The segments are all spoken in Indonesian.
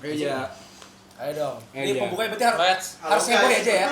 Iya. Ayo dong. Iya. Ini pembukanya berarti harus heboh aja ya.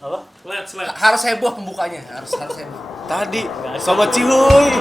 Apa? Let's. Harus heboh pembukanya, harus heboh. Tadi sobat cihuy.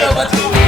Sobat cihuy.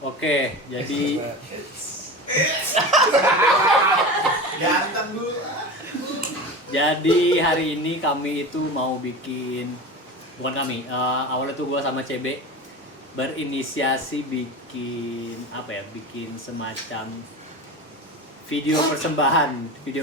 Oke, jadi Ganteng dulu. jadi hari ini kami itu mau bikin, bukan kami, awalnya tuh gue sama CB berinisiasi bikin apa ya, bikin semacam video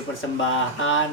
persembahan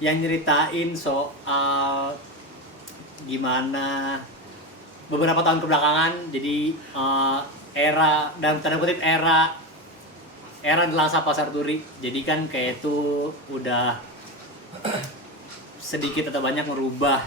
yang nyeritain soal gimana beberapa tahun kebelakangan. Jadi era, dalam tanda kutip era Nelangsa Pasar Turi. Jadi kan kayak itu udah sedikit atau banyak merubah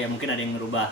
ya, mungkin ada yang merubah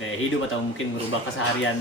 gaya hidup atau mungkin merubah keseharian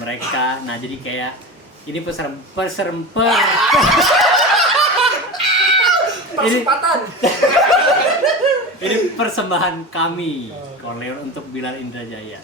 mereka. Nah jadi kayak ini Persempatan. ini persembahan kami Corleone untuk Bilal Indrajaya.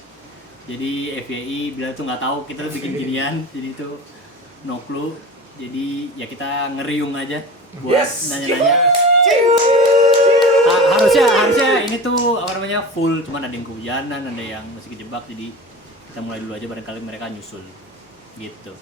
Jadi FYI Bilal tuh nggak tahu kita tuh bikin ginian, jadi itu no clue. Jadi ya kita ngeriung aja buat nanya-nanya. Harusnya ini tuh apa namanya full, cuman ada yang kehujanan, ada yang masih kejebak, jadi kita mulai dulu aja, barangkali mereka nyusul gitu.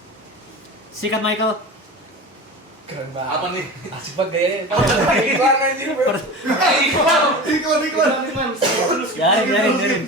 Sikat Michael. Keren banget. Apa nih? Asik banget gayanya. Iklan anjir, Bro. Iklan. Biarin.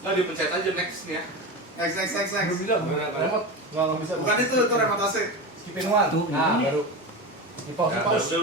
Nah, dipencet aja next nih ya. Next. Belum bilang, remote. Enggak bisa. Bukan itu remote AC. Skipin one. Nah, baru. Di pause. Pause.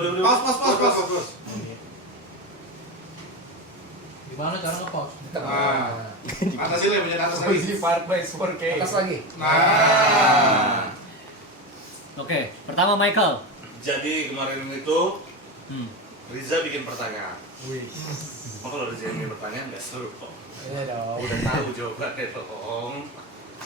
Di mana cara nge-pause? Di tengah. Nah. Atas ini pencet atas lagi. Posisi fireplace 4K. Atas lagi. Nah. Oke, pertama Michael. Jadi kemarin itu Riza bikin pertanyaan. Wih. Emang kalau Riza yang bikin pertanyaan nggak seru kok. Iya dong. Udah tahu jawabannya dong.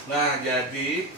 Nah, jadi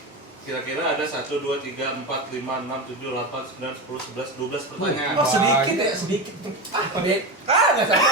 kira-kira ada 1, 2, 3, 4, 5, 6, 7, 8, 9, 10, 11, 12 pertanyaan. Oh, sedikit ya, sedikit. Nggak sama.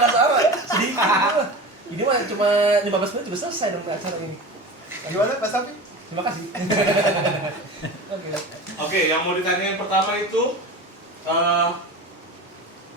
Nggak sama. Sedikit. Ini mah cuma 15 menit juga selesai dong acara ini. Gimana Pak Sapi? Terima kasih. Oke, yang mau ditanya yang pertama itu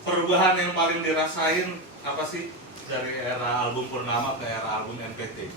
perubahan yang paling dirasain apa sih dari era album Purnama ke era album NPT?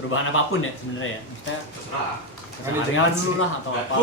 Perubahan apapun ya sebenarnya ya. Maksudnya Terserah. keseharian dulu lah atau apa.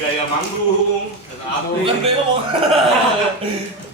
Gaya manggung, kata aku. Bukan gue ngomong.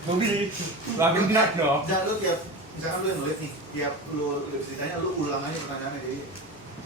Mobil. Lagu gerak dong. Jangan lu tiap, misalkan lu yang nulis nih, tiap lu ceritanya lu ulang aja pertanyaannya jadi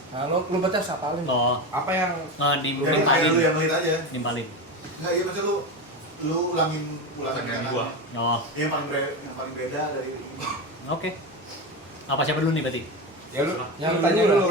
Nah, lu baca siapa lu? Oh, Apa yang dari nimpalin. kayak lu yang nulis aja. Nimpalin. Enggak, iya maksudnya lu ulangin Pertanyaan pertanyaannya. gua. Oh, Yang paling beda dari oke. Apa siapa dulu nih berarti? ya lu yang lu tanya lu dulu.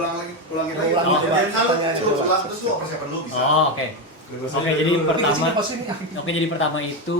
ulangin lagi. Ulang Jadi pertanyaan lu coba. ulang terus lu persiapan lu bisa. Oh, oke. Oke, jadi pertama. Sini. Oke, jadi pertama itu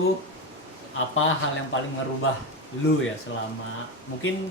apa hal yang paling ngerubah lu ya selama mungkin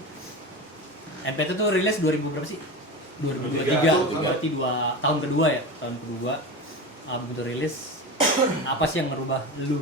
NPT tuh rilis 2000 berapa sih? 2023, berarti tahun kedua ya, album itu rilis. Apa sih yang ngerubah lu?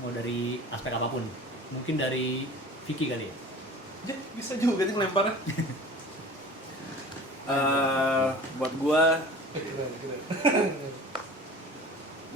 Mau dari aspek apapun, mungkin dari Vicky kali ya. Bisa juga nih melemparnya. Buat gua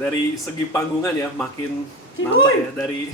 dari segi panggungan ya makin nambah ya, dari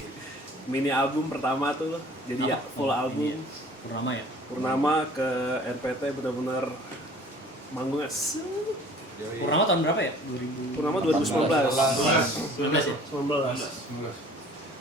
mini album pertama tuh jadi ya full album. Purnama ya. Purnama ke NPT benar-benar manggungnya. Purnama tahun berapa ya? 2000. Purnama 2019. 19 ya. 19.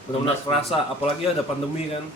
Benar-benar kerasa, apalagi ada pandemi kan.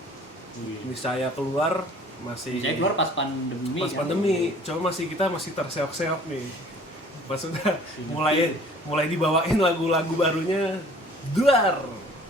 Niscaya keluar masih Saya keluar pas pandemi. pas kan? pandemi, cuma kita masih terseok-seok nih. Pas udah mulai dibawain lagu-lagu barunya duar,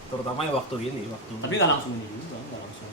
terutama ya waktu ini. Tapi nggak langsung ini juga, nggak langsung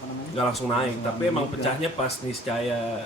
apa namanya? Nggak langsung naik, tapi emang juga. pecahnya pas Niscaya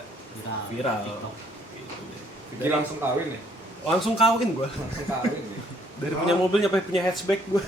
viral. TikTok. Gitu deh. Jadi langsung kawin ya? Langsung kawin gua. Langsung kawin ya? Dari punya mobil nyampe punya hatchback gua.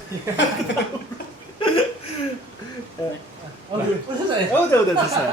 Oh, udah selesai? Oh, udah selesai.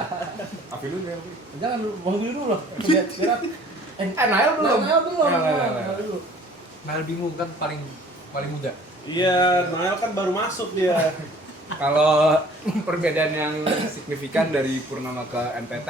Api lu nih, jangan lu mobil dulu loh. Biar rapi. Nael belum. Nael belum. Nael dulu. Nael bingung kan paling muda. Iya, Nael kan baru masuk dia. Kalau perbedaan yang signifikan dari Purnama ke NPT,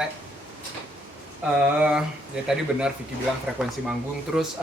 ya tadi benar Vicky bilang frekuensi manggung, terus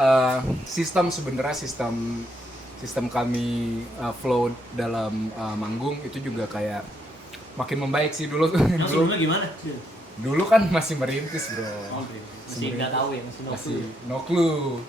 sistem kami flow dalam manggung itu juga kayak makin membaik sih dulu. Yang sebelumnya gimana? Dulu kan masih merintis bro, Masih nggak tahu ya, masih no clue.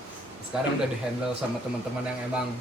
Sekarang udah dihandle sama teman-teman yang emang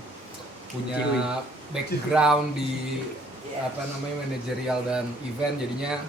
punya background di manajerial dan event, jadinya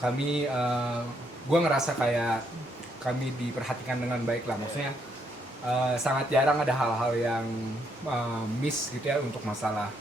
kami gue ngerasa kayak kami diperhatikan dengan baik lah, maksudnya sangat jarang ada hal-hal yang miss gitu ya untuk masalah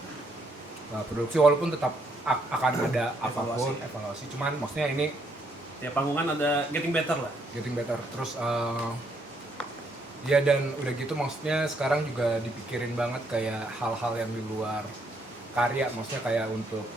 produksi, walaupun tetap akan ada apapun evaluasi, cuman maksudnya ini Tiap panggungan ada getting better lah. terus ya, dan udah gitu maksudnya sekarang juga dipikirin banget kayak hal-hal yang di luar karya, maksudnya kayak untuk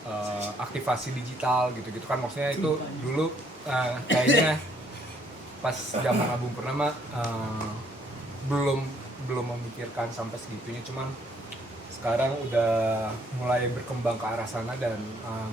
aktivasi digital gitu-gitu kan, maksudnya itu dulu kayaknya pas zaman album Purnama belum memikirkan sampai segitunya, cuman sekarang udah mulai berkembang ke arah sana, dan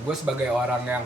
gue sebagai orang yang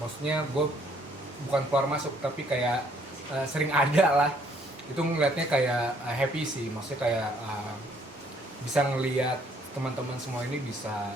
maksudnya gue bukan keluar masuk tapi kayak sering ada lah, itu ngeliatnya kayak happy sih, maksudnya kayak bisa ngelihat teman-teman semua ini bisa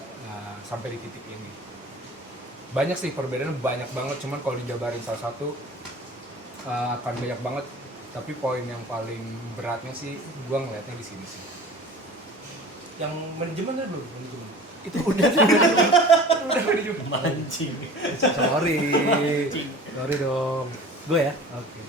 sampai di titik ini. Banyak sih perbedaan, banyak banget, cuman kalau dijabarin salah satu akan banyak banget, tapi poin yang paling beratnya sih gue ngeliatnya di sini sih. Yang manajemen ada belum? Manajemen. Itu udah manajemen. Mancing. Sorry dong. Gue ya? Oke.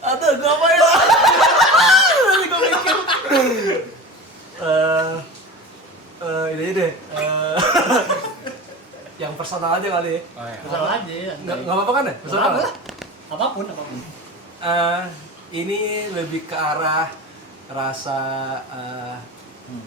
Aduh, gue apa ya? Nanti gue mikir. Ini deh. Yang personal aja kali ya. Oh, ya. Personal aja ya. Nggak apa-apa kan ya? Personal lah. Apapun. Ini lebih ke arah rasa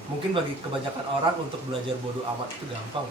mungkin bagi kebanyakan orang untuk belajar bodo amat itu gampang.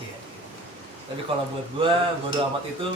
Iya. Tapi kalau buat gue, bodo amat itu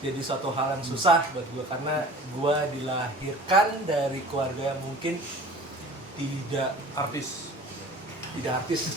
jadi suatu hal yang susah buat gue, karena gue dilahirkan dari keluarga yang mungkin tidak artis, tidak artis.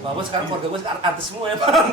Walaupun sekarang keluarga gue artis semua ya bang.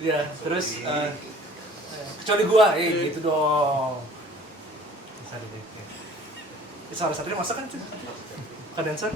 Ya, terus kecuali gue, gitu dong. Bisa deh. Salah satunya masak kan? Kondenser?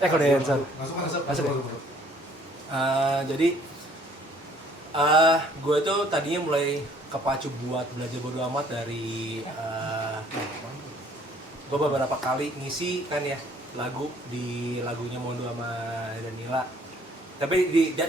Kondenser. Masuk. Jadi gue tuh tadinya mulai kepacu buat belajar bodo amat dari gue beberapa kali ngisi kan ya lagu di lagunya Mondo sama Danila. Tapi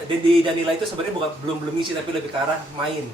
di Danila itu sebenarnya belum ngisi, tapi lebih ke arah main.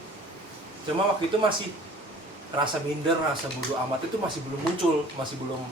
Cuma waktu itu masih rasa minder, rasa bodo amat itu masih belum muncul, masih belum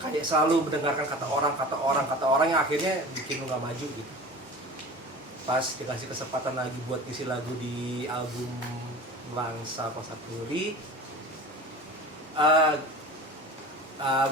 kayak selalu mendengarkan kata orang yang akhirnya bikin lu gak maju gitu. Pas dikasih kesempatan lagi buat ngisi lagu di album Langsa Pasapuri,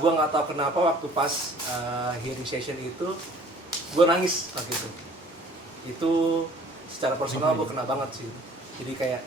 gue nggak tahu kenapa waktu pas hearing session itu gue nangis waktu itu secara personal gue kena banget sih. Jadi kayak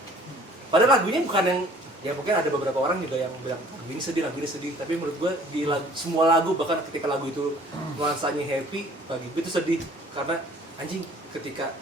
padahal lagunya bukan yang, ya mungkin ada beberapa orang juga yang bilang lagu ini sedih, tapi menurut gue di semua lagu, bahkan ketika lagu itu nuansanya happy, bagi gue itu sedih karena anjing ketika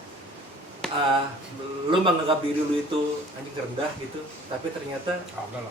lu menganggap diri lu itu anjing rendah gitu, tapi ternyata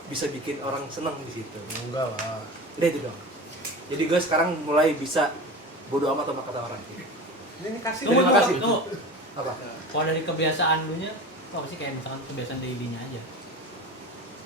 bisa bikin orang senang di situ. Enggak lah. Udah itu dong. Jadi gue sekarang mulai bisa bodo amat sama kata orang. Ini kasih. Terima kasih. Tunggu. Apa? Kalau dari kebiasaan lu nya, apa sih kayak misalkan kebiasaan daily-nya aja?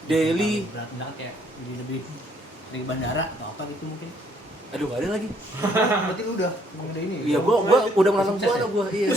Daily. Berat misalkan kayak lebih dari bandara atau apa gitu mungkin? Aduh, gak ada lagi. Berarti lu udah mengenai ini. Iya, gua udah menanam buana gua. Iya.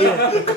Iya.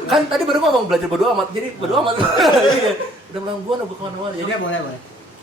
Kan tadi baru ngomong belajar bodo amat. Jadi bodo amat. Iya. Udah menanam buana gua kemana-mana. Jadi boleh.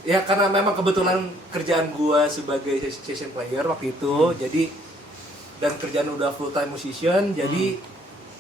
ya karena memang kebetulan kerjaan gua sebagai session player waktu itu, jadi dan kerjaan udah full time musician, jadi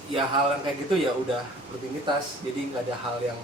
ya hal yang kayak gitu ya udah rutinitas. Jadi nggak ada hal yang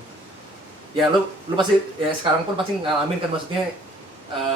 ya lu pasti ya sekarang pun pasti ngalamin kan, maksudnya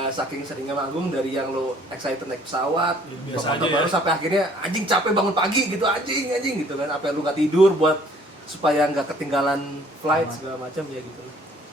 saking seringnya manggung dari yang lo excited naik pesawat biasa aja baru ya. sampai akhirnya anjing capek bangun pagi gitu anjing gitu kan, apa lu nggak tidur buat supaya nggak ketinggalan flight segala macam ya gitu.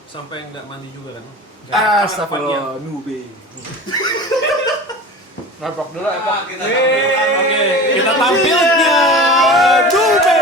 Sampai nggak mandi juga kan? Astagfirullah, nube. Rapok dulu Kita tampilkan. Oke, kita tampilnya Dube.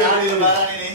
Hari lebaran ini.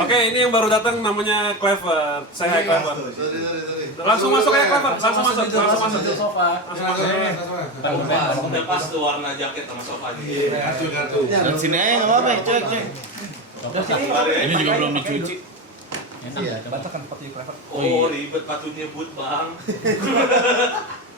Oke, ini yang baru datang namanya Clever. Saya Hai Clever. Sorry. Langsung masuk ya Clever, langsung masuk. sofa. Langsung masuk. Udah pas tuh warna jaket sama sofanya. Dan sini aja nggak apa-apa, cek. Ini juga belum dicuci. Enak ya, coba. Bacakan sepatu Clever. Oh, ribet patunya but bang.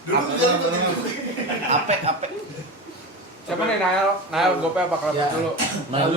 Dulu jalan Ape. siapa nih Nael gope apa Clever Ya. dulu Nail.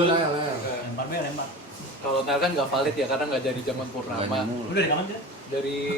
Lempar. Kalau Nail kan nggak valid ya karena nggak dari zaman Purnama. Udah dari kapan sih? Dari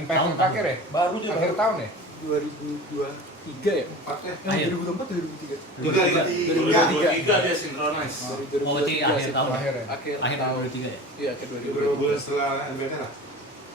NPT Tahun. terakhir ya baru dia akhir tahun ya 2023 ya. Akhir. 2023 dia synchronize. Oh, berarti akhir tahun. terakhir ya Akhir Akhir tahun. 2023 ya? Iya, akhir 2023. bulan setelah NBT lah.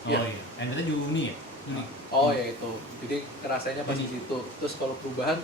Oh iya. NBT Juni ya? Juni. Oh ya itu. Jadi rasanya pas di situ. Terus kalau perubahan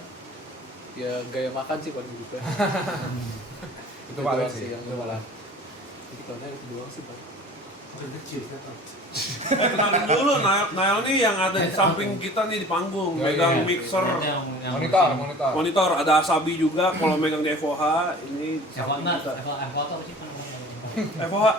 ya gaya makan sih paling gitu. itu paling doang sih yang itu malah Jadi kalau Nail itu doang sih, Pak. Kenalin dulu, Nael nih yang ada di samping kita nih di panggung, Ya, megang iya. mixer, monitor monitor, ada Asabi juga kalau megang di FOH, ini di Evo samping enggak? kita. Evo apa sih namanya? FOH.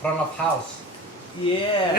front of house Yeah.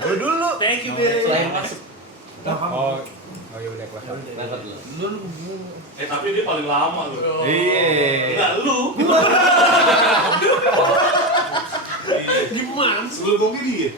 Dulu. Thank you, Selain masuk. oh ya udah Clever Tapi dia paling lama loh. Iya. Enggak lu. Gimana? Sebelum kopi dia.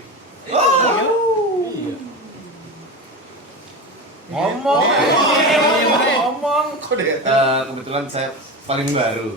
ngomong Kok deh. Kebetulan saya paling baru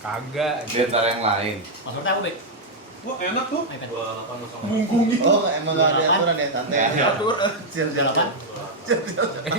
kagak di antara yang lain. Passwordnya apa, Bek? Wah, enak tuh. iPad. 2808. Oh, emang nggak ada aturan ya, tante. Siapa?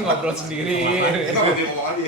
ngobrol sendiri Itu dia ngomong aja.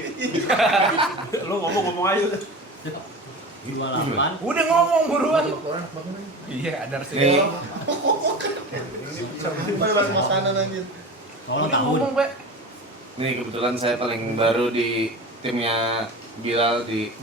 Lu ngomong aja udah. 28. udah ngomong buruan iya ada Ini sih Pada bahas makanan anjir. Kalau tahun. ini kebetulan saya paling baru di timnya Bilal di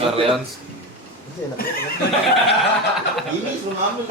Corleons. Itu enak banget. Ini suruh ngambil.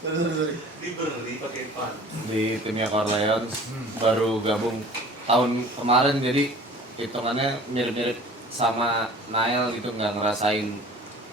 Sorry. Diberi pakai pan. Di timnya Corleons baru gabung tahun kemarin, jadi hitungannya mirip-mirip sama Nael gitu, nggak ngerasain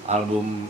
album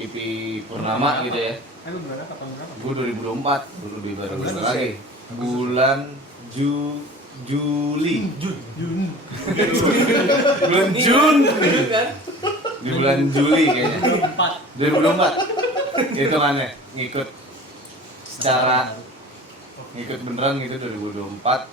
EP Purnama gitu ya. Lu berapa tahun berapa? Gue 2024, gue lebih baru lagi. Bulan Juli. Bulan Jun. Di bulan Juli kayaknya. 2024. Itu kan ya, ngikut secara ngikut beneran gitu 2024.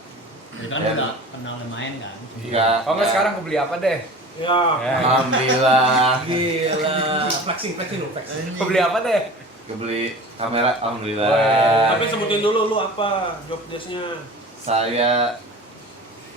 Itu kan Ya. udah kenal lumayan kan? Enggak. oh nggak sekarang kebeli apa deh Ya. Alhamdulillah. Gila. Flexing lu, flexing. kebeli apa deh Kebeli kamera, alhamdulillah. Tapi sebutin dulu lu apa job desk-nya. Saya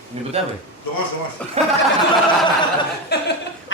nyebutnya apa ya? Tunggu.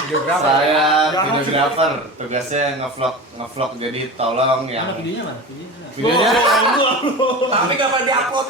videografer Saya videographer, tugasnya ngevlog, jadi tolong yang Mana videonya mana? Videonya. videonya Tapi kapan diupload?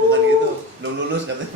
Bukan gitu. Belum lulus katanya.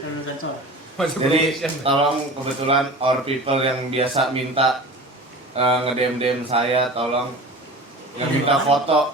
Ada sensor. masuk jadi production tolong, kebetulan our people yang biasa minta nge-DM saya, tolong yang minta foto,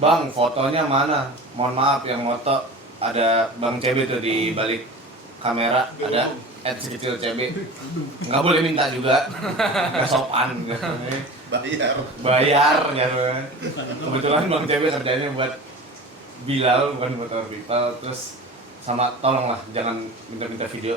bang fotonya mana, mohon maaf yang foto ada Bang CB tuh di balik kamera, ada @kecil CB, nggak boleh minta juga, nggak sopan gitu. Bayar gitu. Kebetulan Bang CB kerjanya buat Bilal, bukan buat our people. Terus sama tolonglah jangan minta-minta video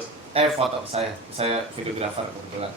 foto ke saya videografer kebetulan.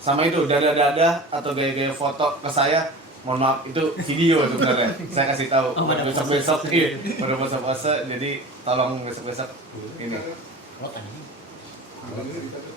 Sama itu dada-dada atau gaya-gaya foto ke saya, mohon maaf itu video sebenarnya. Saya kasih tahu besok-besok pada pose-pose, jadi tolong besok-besok ini. Lo tanya.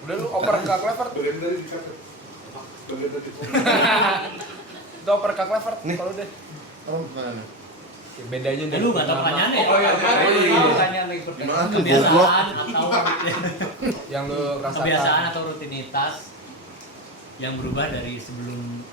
udah lu oper ke Clever itu oper ke Clever kalau deh Oh, gimana? bedanya Lu nggak tahu pertanyaannya ya? oh iya Pertanyaan lagi Gimana tuh goblok? Kebiasaan atau yang lu rasakan kebiasaan atau rutinitas yang berubah dari sebelum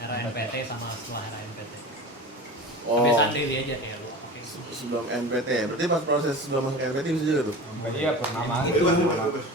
era NPT sama setelah era NPT. Oh, Kebiasaan daily aja kayak lu. sebelum NPT ya? Berarti pas proses sebelum masuk NPT bisa juga tuh? Iya, Purnama itu.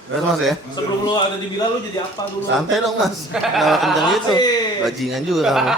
Bebas mas ya? Sebelum lu ada di Bila lu jadi apa dulu? Santai dong mas, kenapa kenceng gitu? Bajingan juga kamu.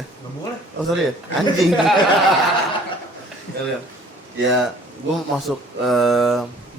Nggak boleh. Oh sorry ya, anjing. Ya, gue masuk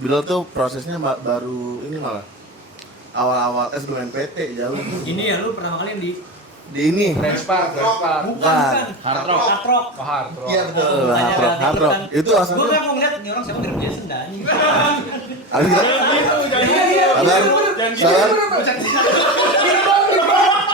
Bila tuh prosesnya baru ini malah awal-awal sebelum NPT jauh. Ini ya lu pertama kali yang di Di ini. Transpark. Bukan. Hard Rock. Oh, Hard Rock. Iya betul. Hard Rock. Itu Gue asalnya. kan mau ngeliat nih orang siapa Greg Jason dah anjing. Abis kita. Sabar. Sabar.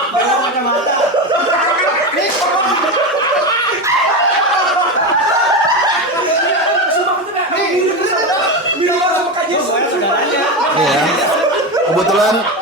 Belok kacamata. Saudaranya. Iya.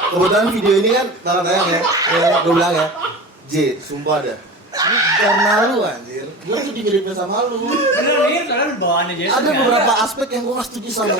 Kebetulan video ini kan bakal tayang ya. Gue bilang ya. J, sumpah dah. Ini karena lu anjir. Gue tuh dimiripin sama lu. Bener nih, soalnya lu bawaannya Jason. Ada kan? beberapa aspek yang gue gak setuju sama lu.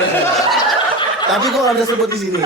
Tapi gue gak bisa sebut di sini.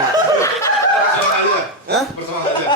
Hah? Bersama aja.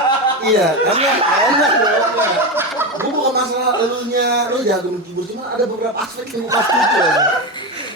Iya, karena enak jawabnya. Gue bukan masalah lu jago menghibur, cuma ada beberapa aspek yang gue gak setuju aja.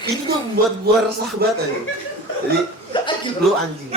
Itu tuh membuat gue resah banget aja. Jadi, lu anjing.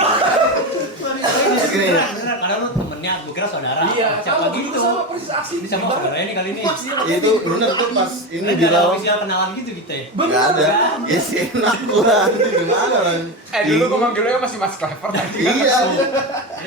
Gini ya. Bener, karena lu temennya, gue kira saudara. Iya, Siapa sama gitu? sama persis aksi. Ini sama saudara ini kali ini. Itu bener tuh pas ini Ini bilang official kenalan gitu kita ya. gak ada. Ya sih enak gue anjing gimana lah. Dulu gue manggilnya masih Mas Clever. Iya.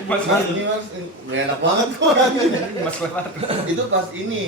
Mas Mas ini mas, gak enak banget gue anjing. Mas Clever. Itu pas ini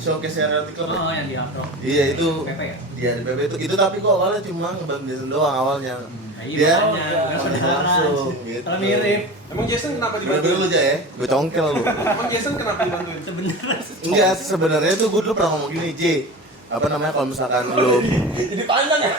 showcase serial tiker. Oh, yang di Hard Rock. Iya itu. PP ya? Iya di PP itu tapi kok awalnya cuma ngebantu Jason doang awalnya. Nah, Dia iya, makanya. Gue langsung saudara. gitu. Kalau mirip. Emang Jason kenapa Bener dibantuin? lu aja ya, gue congkel lu. Emang Jason kenapa dibantuin? Sebenernya. Enggak, sebenarnya tuh gue dulu pernah ngomong gini, J. Apa namanya kalau misalkan lu Jadi panjang ya?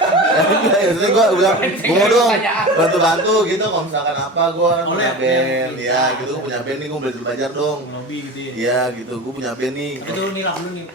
enggak ya, maksudnya gue bilang, gue mau dong bantu-bantu gitu kalau misalkan apa, gue punya ya, band, ya. ya gitu, gue punya band nih, gue belajar dong. Lobby gitu ya. Iya gitu, gue punya band nih. Tapi tuh nih lah dulu nih.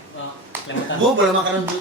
Kelewatan. Gue boleh makanan dulu.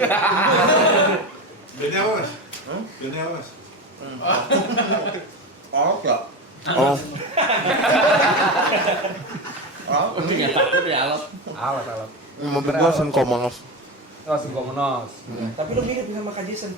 Bandnya apa mas? Bandnya apa mas? Oh, enggak. Oh. Oh, Nggak takut ya alat. Alat. mobil gue senkomonos. Langsung komunos. Tapi lu mirip sama Kak Jason.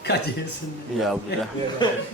Kak Jason. Iya udah.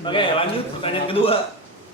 Oke, lanjut pertanyaan kedua.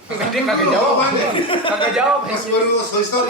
Dia kagak jawab. Kagak jawab. Mas baru story.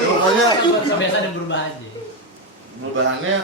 Pokoknya Biasa ada berubah aja. perubahannya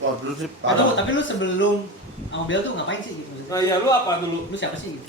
wah dulu sih Tapi, parah. tapi lu sebelum sama Bel tuh ngapain sih gitu? Maksudnya, Nah, ya lu apa dulu? lu siapa sih gitu?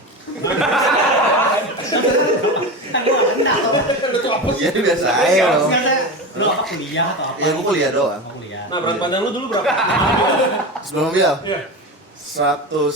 Kan gua nggak kenal. Ya biasa aja dong. Lu apa kuliah atau apa? Ya gue kuliah doang. Oh, kuliah. Nah, berat badan lu dulu berapa? Sebelum dia Iya. 108.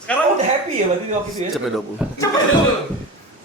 Sekarang udah happy ya berarti waktu itu ya? Cepet 20.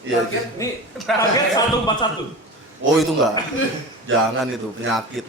Iya. Nih, target 141. Oh itu enggak. Jangan itu penyakit.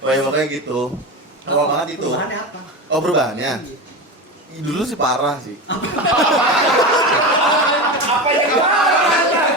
Oh ya makanya gitu. Awal banget itu. Perubahannya apa? Oh perubahannya. Dulu sih parah sih. Apa yang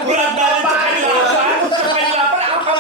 berat badan sekali 8 apa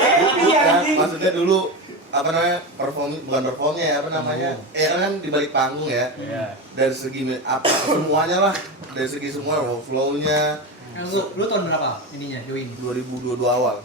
happy Ya, anjing? maksudnya dulu apa namanya bukan performnya ya apa namanya kan di balik panggung ya dari segi apa semuanya lah dari segi semua flow-nya Lu tahun berapa ininya join? 2022 awal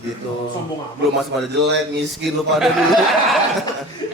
gitu Sombong amat. belum masih pada jelek miskin lu pada dulu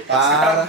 parah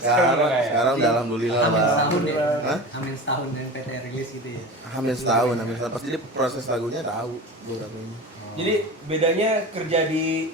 sekarang udah alhamdulillah Hamin bang setahun ya? Hah? Hamin setahun yang PT rilis gitu ya? hampir setahun pasti dia proses lagunya tahu beberapa ini Jadi bedanya kerja di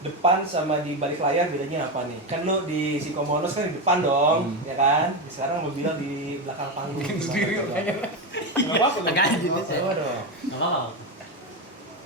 depan sama di balik layar bedanya apa nih? Kan lu di Sikomonos kan di depan dong, ya kan? Sekarang mau bilang di belakang panggung. Sendiri makanya. Enggak apa-apa. Tengah aja gitu ya? Coba dong. Nggak apa-apa.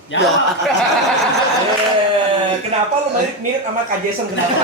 Ya. Kenapa lu mirip sama Kak Jason kenapa?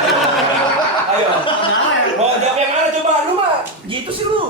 Ayo. Kenapa ya? Oh, jawab yang mana coba? Lu mah gitu sih lu.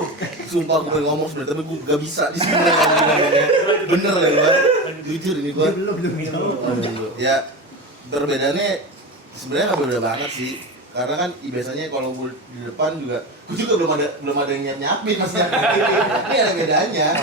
sumpah gue pengen ngomong sebenarnya tapi gue gak bisa di sini ngomongnya bener lah gue jujur ini gue ya perbedaannya sebenarnya nggak beda banget sih karena kan biasanya kalau gue di depan juga gue juga belum ada yang nyiapin mas ini ada bedanya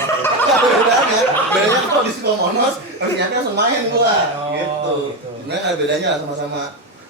bedanya kalau di Sikomonos harus nyiapin langsung main gue gitu sebenarnya ada bedanya lah sama-sama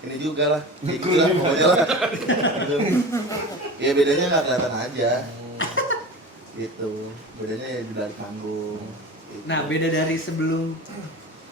ini juga lah gitu lah pokoknya lah gitu. Ya bedanya nggak kelihatan aja gitu bedanya ya di balik panggung Nah, beda dari sebelum.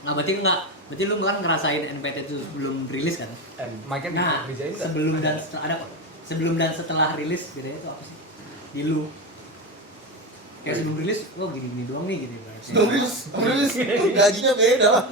Nah, berarti lu kan ngerasain NPT itu sebelum rilis kan? Mike Nah, sebelum dan setelah ada kok. Sebelum dan setelah rilis bedanya itu apa sih? Di lu. Kayak sebelum rilis, oh gini-gini doang nih gitu. Rilis gajinya beda lah.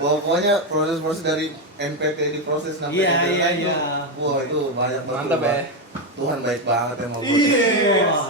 Pokoknya proses-proses dari NPT diproses sampai Iya. Wah, itu banyak banget. Mantap ya. Tuhan baik banget emang.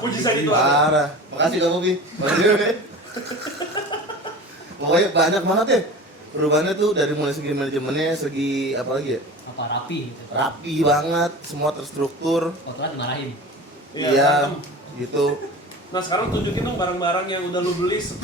Puji saja itu. Parah. Makasih kamu, Bi. Pokoknya banyak banget ya. Perubahannya tuh dari mulai segi manajemennya, segi apa lagi ya? Apa rapi gitu. Rapi banget, semua terstruktur. Kotoran dimarahin. Iya, gitu. Nah sekarang tunjukin dong barang-barang yang udah lu beli Gitu.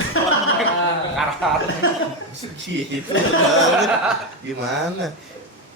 Gimana?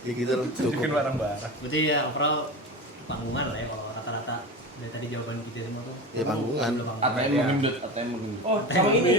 Ya gitu loh, cukup. barang-barang. Berarti ya overall panggungan lah ya kalau rata-rata dari tadi jawaban kita semua tuh. Ya, panggungan. ATM menggendut. Oh, sama ini.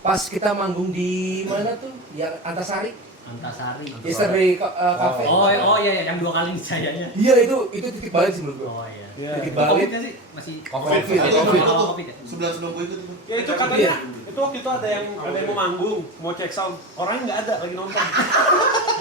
Pas kita manggung di mana tuh? Yang Antasari. Antasari. Yesterday Cafe. Oh iya yang 2 kali sayanya. Iya, itu titik balik sih menurut gua. Oh iya. Titik Covid balik. kan sih masih Covid. Covid. Sebelah sebelum gue ikut itu. Ya itu katanya, itu waktu itu ada yang mau manggung, mau cek sound, orangnya nggak ada lagi nonton.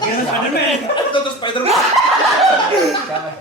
Kira Spiderman. Itu tuh Spiderman.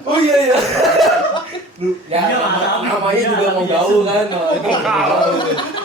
Oh iya. Ya, namanya juga mau gaul kan.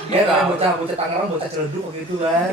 Ya kayak bocah Tangerang, bocah Ciledug waktu itu kan.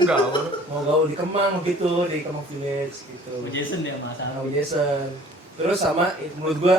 Mau gaul di Kemang gitu, di Kemang Village gitu. Jason ya Mas. Sama Jason. Terus sama menurut gua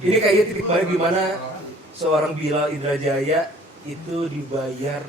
ini kayaknya titik balik di mana seorang Bilal Indrajaya itu dibayar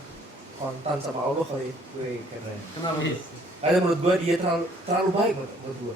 kontan sama Allah kali. Wih, keren. Kenapa gitu? Karena menurut gua dia terlalu baik menurut gua.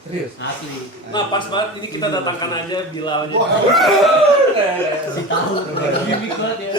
Serius. Asli. Nah pas banget ini kita datangkan aja Bilalnya. Si tahu. Gimik banget ya.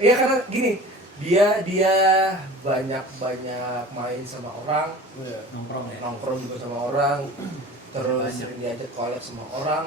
Iya karena gini, dia banyak main sama orang, nongkrong juga sama orang, terus sering diajak collab sama orang.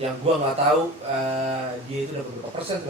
Yang gua nggak tahu dia itu dapat berapa persen,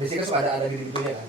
biasanya kan suka ada gitu-gitunya kan.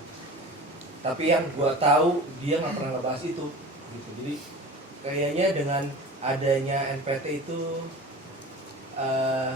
Tapi yang gua tahu dia nggak pernah ngebahas itu, gitu. Jadi kayaknya dengan adanya NPT itu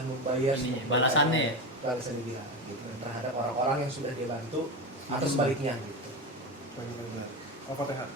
membayar balasannya ya? balasannya dia gitu, terhadap orang-orang yang sudah dia bantu atau sebaliknya gitu. Al-Fatihah.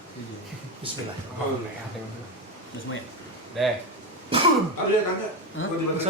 Bismillah. Terus mau ya? Deh. Ada ya kagak? Hah? Gua dibantu.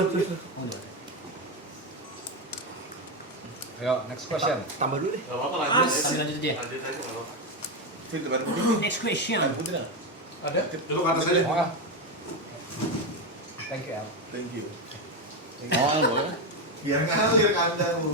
Oh, enggak. Ayo, next question. Tambah dulu deh. Gak apa-apa lanjut. Sambil lanjut aja. Lanjut aja gak apa-apa. Fit depan. Next question. Ada? Duduk atas aja. Oke. Thank you, Al. Thank you. Boleh. Biar ngalir kandang lu.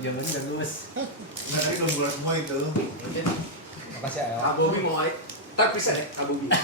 Jawabannya udah lulus. Nanti udah bulan semua itu. Makasih, Al. Kak Bobi mau air. Tak bisa deh, Kak Bobi. Nggak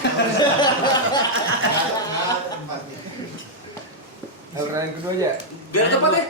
tempatnya. Pertanyaan kedua aja. Biar cepat deh.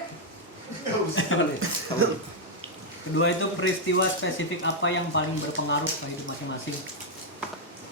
Kedua itu peristiwa spesifik apa yang paling berpengaruh ke hidup masing-masing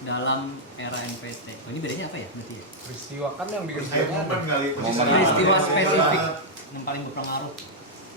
dalam era NPT. Oh, ini bedanya apa ya berarti ya? Peristiwa kan yang bikin Saya momen kali. Peristiwa spesifik yang paling berpengaruh.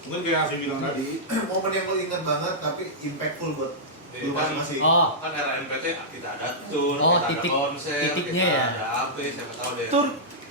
Mungkin kayak Afi bilang tadi, Momen yang lo ingat banget tapi impactful buat lu masing-masing. Oh, kan era NPT kita ada tour, Oh, kita titik- ada konser, titiknya kita ya? ada apa, siapa tahu deh Tur.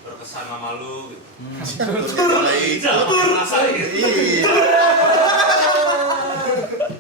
berkesan sama lu gitu. Tur. Rasain. Iya.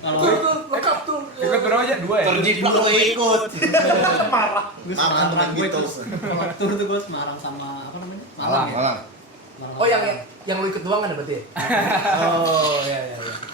kalau Lengkap tuh. Ikut berapa aja? 2 ya? Terjiplak lo ikut. gue Marah temen Semarang, gue gitu. terus kalau tur tuh gue Semarang sama apa namanya? Malang, ya? Malang. Malang. Oh yang lu ikut doang kan berarti? Oh iya.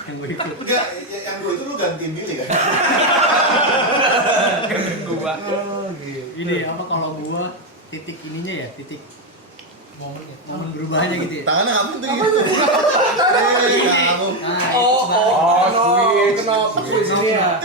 yang gue ikut. Enggak, yang dua itu lu gantiin Billy kan? Gua. Oh gitu. Ini apa kalau gua titik ininya ya, titik momen berubahnya gitu ya. Tangannya apa tuh gitu? Kamu. Nah, Kenapa di sini ya?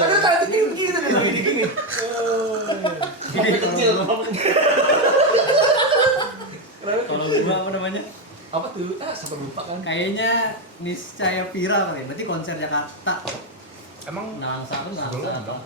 Ada tadi gini tadi gini. kecil kalau gua apa namanya? Apa tuh? Sampai lupa kan. Kayaknya niscaya viral kali ya. Berarti konser Jakarta. Emang Nah, satu nggak sebelum salah. dong?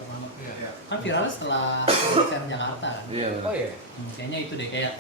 Kan viralnya setelah konser Jakarta kan. Iya. Oh iya. Kayaknya itu deh kayak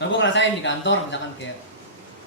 kalau gue ngerasain di kantor misalkan kayak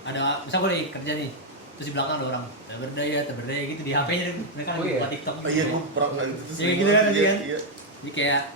ada misal gue lagi kerja nih terus di belakang ada orang terberdaya gitu di HP-nya mereka Oh, lagi iya. buka TikTok Oh iya, gue pernah kayak gitu. Ya, kayak gitu kan, Iya, kan? iya. jadi kayak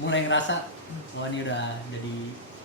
mulai ngerasa wah ini udah jadi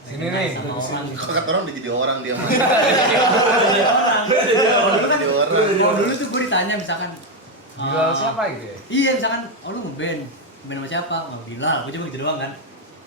Sini nih. sama orang. Kok kata orang udah jadi orang dia mah. Jadi orang. Kalau dulu tuh gue ditanya misalkan Bilal siapa gitu ya? Iya misalkan, oh lu ngeband sama siapa? Sama Bilal, gue cuma gitu doang kan.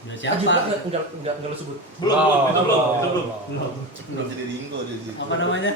Bilal siapa? Enggak lo sebut. Belum, itu belum. Belum jadi Ringo dia di situ. Apa namanya?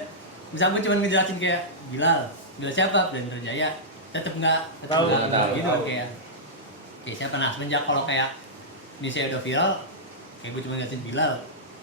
Misal gue cuma ngejelasin kayak Bilal siapa? Blender Jaya. Tetep nggak Tahu. gitu kayak siapa. Nah semenjak kalau kayak ini saya udah viral, kayak gue cuma ngeliatin Bilal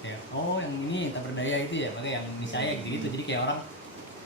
kayak oh yang ini tak berdaya itu ya, makanya yang ini saya gitu jadi kayak orang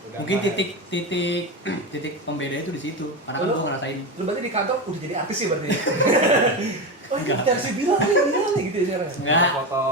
Udah mungkin nggak- titik pembeda itu di situ karena kan gue ngerasain Lu berarti di kantor udah jadi artis ya berarti. Oh ini kita harus bilang nih gitu ya sekarang. enggak Foto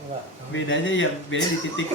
Enggak. bedanya ya beda di titik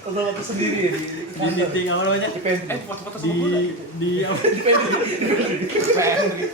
Kalau waktu sendiri ya di di kantor. titik apa namanya Di pantry. Foto-foto di sama gue. di apa Pantry.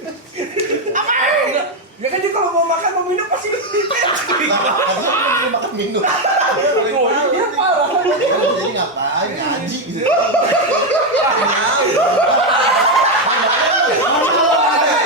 Enggak. Ya kan dia kalau mau makan mau minum pasti di pantry. Dia makan minum. Dia parah. Jadi ngapain ngaji gitu.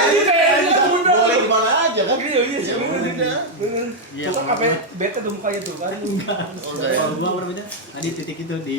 Boleh gimana aja kan? Iya Ya udah. Iya, Terus kalau apa bete tuh mukanya tuh kan. Oh, udah ya. kalau gua apa namanya nah di titik itu di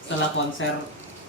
setelah konser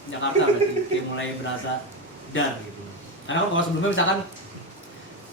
Jakarta berarti kayak mulai berasa dar gitu karena kalau sebelumnya misalkan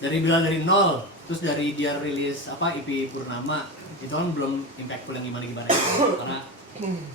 dari Bilal dari nol terus dari dia rilis apa EP Purnama itu kan belum impactful yang gimana karena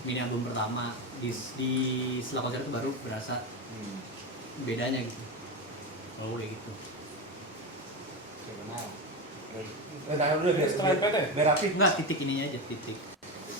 mini album pertama di setelah konser itu baru berasa bedanya gitu kalau kayak gitu Nah, udah biar Setelah PT? biar rapi. enggak titik ininya aja titik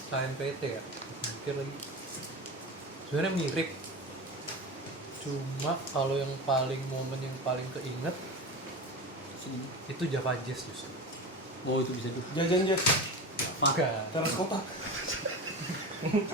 selain PT ya. Mikir lagi. Sebenarnya mirip. Cuma kalau yang paling momen yang paling keinget sini itu Java Jazz justru. oh itu bisa tuh Jajan jas. Bukan. Teras kota.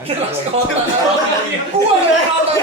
Teras kota. Gua yang nonton.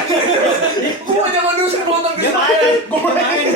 Gua zaman dulu sering nonton gitu. Gua main.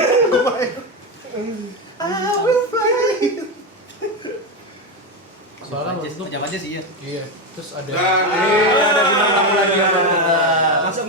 Soalnya Java Jazz iya iya. Terus ada Ada bintang tamu lagi sama kita. Masuk.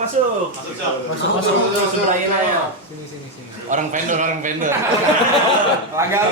Masuk, Cok. Masuk layar. sini. Orang vendor. Agak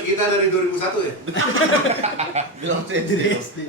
kita dari 2001 ya. Bilang saya jadi pasti.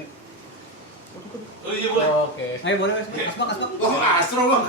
Oh iya boleh. Oke. ayo boleh mas asbak Oh, Astro bang.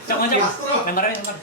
cok ngajak lembarannya lembar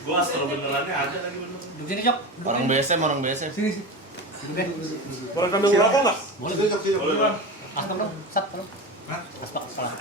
Gua astro benerannya ada lagi bener. duduk sini cok Orang BSM. duduk deh Boleh kami ngerokok nggak? boleh Boleh, Bang. asbak dong sap tolong Hah? asbak salah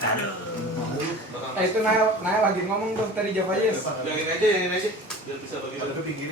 Itu Nail lagi ngomong tuh tadi Java Jazz. Yang ini aja. Biar bisa bagi-bagi.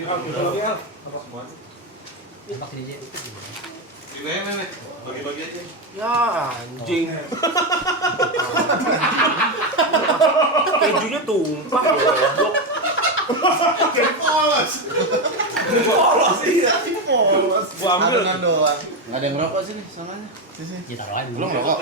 asbak sini aja Ini aja, Nek. Bagi-bagi aja. Ya anjing. Kejunya tumpah goblok. Jadi polos. Polos iya. Polos. Gua ambil. Adonan doang. Nggak ada yang ngerokok sini sananya. Sini. ya taruh aja Belum ngerokok.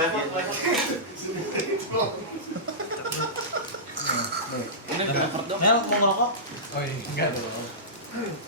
Ini comfort dong. Nel mau ngerokok Oh iya, enggak tuh.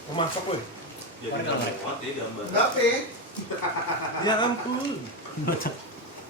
Mau masuk woi. Jadi nggak kuat ya gambar. Mbappe. Ya ampun.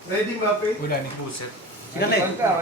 Ready Mbappe. Udah nih. Buset. sikat deh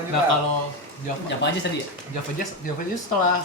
Nah, kalau Java aja tadi ya Java Jazz setelah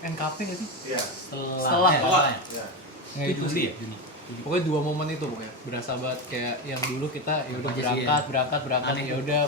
NKP nggak sih? Iya. setelah ya Iya. Nggak, itu Juli ya Juni Pokoknya 2 momen itu pokoknya. Berasa banget kayak yang dulu kita ya udah Java Jazz, iya. berangkat Aneh ya tuh. udah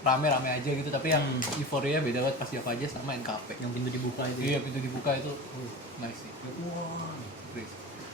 rame aja gitu, tapi yang euforia beda banget pas Java Jazz sama NKP. yang pintu dibuka itu Iya, pintu dibuka itu nice sih. Please.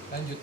Lanjut.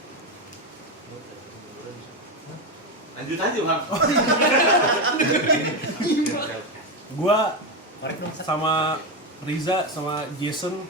Lanjut aja, Bang. Gua korek dong Sap. sama Riza sama Jason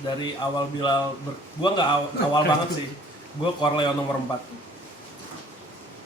dari awal Bilal gua nggak awal banget sih. Gua Corleone nomor 4.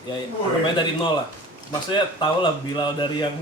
Ya, pokoknya dari nol lah. Maksudnya tau lah Bilal dari yang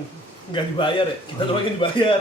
nggak dibayar ya. Kita doang yang dibayar.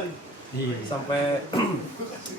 iya Sampai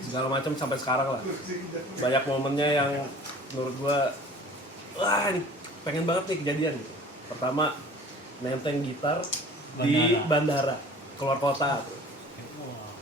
segala macam sampai sekarang lah. Banyak momennya yang menurut gua wah ini pengen banget nih kejadian gitu. Pertama nenteng gitar di bandara keluar kota.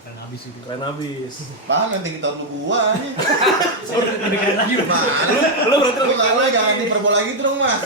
Keren habis itu. Keren abis. Bang, nanti kita lu gua nih. Lebih keren lagi. Lu berarti Lu nggak jangan diperbola gitu dong, Mas.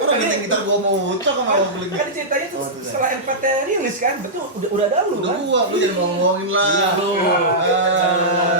Orang nanti kita gua mau ucok sama gua beli. Kan ceritanya tuh setelah NPT rilis kan, betul udah ada lu Udah kan? gua, lu jangan ngomongin lah. Iya, lu.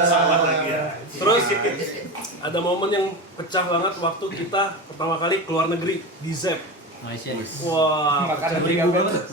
Sahabat lagi ya. Terus ada momen yang pecah banget waktu kita pertama kali keluar negeri di ZEP. Malaysia. Wah, Makan Beribu banget.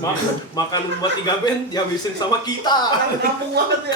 makan buat 3 band dihabisin sama kita. Kampung banget ya.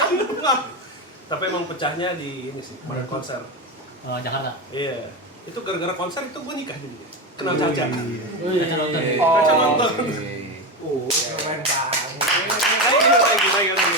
Tapi emang pecahnya di ini sih, pada konser. Jakarta. Iya. Itu gara-gara konser itu gue nikah dulu. Kenal Caca. Caca nonton. Caca nonton. Oh, keren banget. Lagi.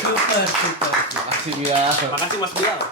Super. Makasih ya. Makasih Mas Bilal.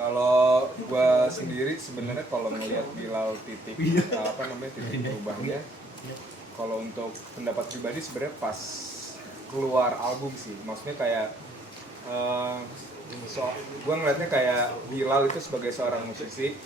Kalau gua sendiri sebenarnya kalau melihat Bilal titik titik berubahnya, kalau untuk pendapat pribadi sebenarnya pas keluar album sih, maksudnya kayak gua ngeliatnya kayak Bilal itu sebagai seorang musisi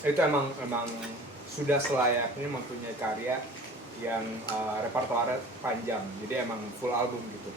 itu emang sudah selayaknya mempunyai karya yang repertoire panjang, jadi emang full album gitu.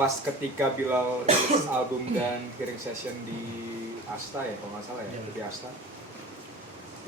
Pas ketika Bilal rilis album dan hearing session di Asta ya, kalau nggak salah ya, di Asta,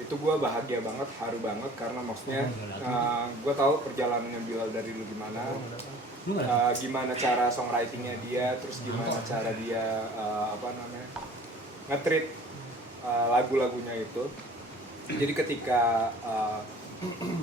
itu gue bahagia banget, haru banget karena maksudnya gue tahu perjalanannya Bilal dari dulu gimana cara songwritingnya dia, terus gimana cara dia nge-treat lagu-lagunya itu. Jadi ketika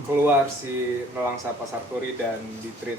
keluar si Nelangsa Pasarturi dan di-treat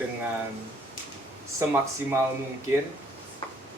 dengan semaksimal mungkin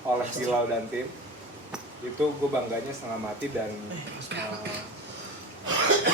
oleh Bilal dan tim, itu gue bangganya setengah mati dan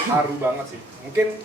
haru banget sih. Mungkin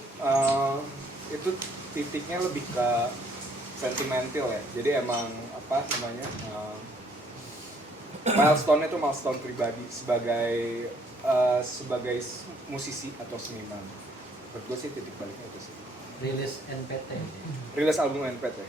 itu titiknya lebih ke sentimental ya, jadi emang milestone-nya itu milestone pribadi sebagai musisi atau seniman. Menurut gue sih titik baliknya itu sih. Rilis NPT. Rilis album NPT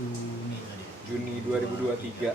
Juni tadi. Juni 2023.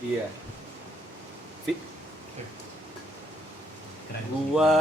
Iya. Fik? Keren. Gua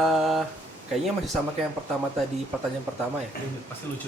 kayaknya masih sama kayak yang pertama tadi, pertanyaan pertama ya. Pasti lucu.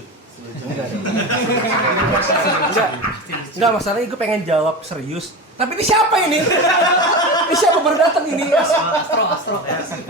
Enggak, masalahnya gue pengen jawab serius. Tapi ini siapa ini? Ini siapa baru datang ini? Astro.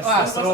Wah, Astro.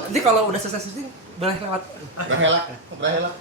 Nanti kalau udah selesai syuting, boleh lewat. Berhelak.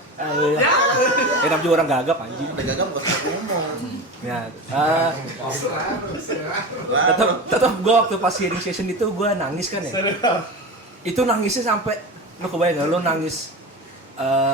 Enak juga orang gagap anjing. Udah gagal bukan ngomong. Ya, tetap gue waktu pas hearing session itu gue nangis kan ya. Itu nangisnya sampai lo kebayang gak lo nangis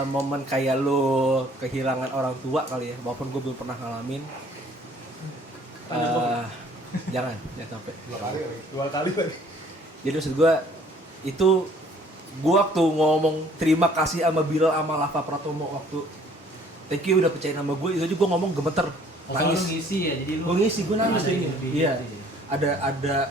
momen kayak lo kehilangan orang tua kali ya, walaupun gue belum pernah ngalamin. Jangan sampai. 2 kali lagi. Jadi maksud gue itu gue waktu ngomong terima kasih sama Bilal sama Lava Pratomo waktu thank you udah percaya sama gue, itu aja gue ngomong gemeter, nangis. Lu ngisi ya, jadi lu. Gue ngisi, gue nangis jadi. Iya. Ada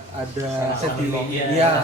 sentimen. Iya.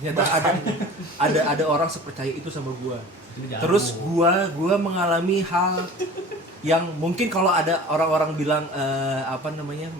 Ternyata ada orang sepercaya itu sama gue. Terus gue mengalami hal yang mungkin kalau ada orang-orang bilang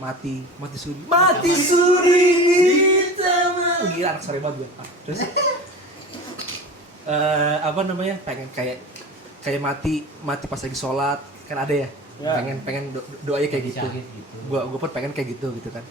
mati suri gila anak sore banget gue. Terus pengen kayak mati pas lagi sholat kan ada ya, pengen doanya kayak gitu. Gue pun pengen kayak gitu kan.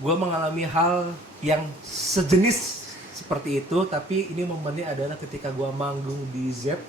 Gue mengalami hal yang sejenis seperti itu, tapi ini momennya adalah ketika gue manggung di ZEP.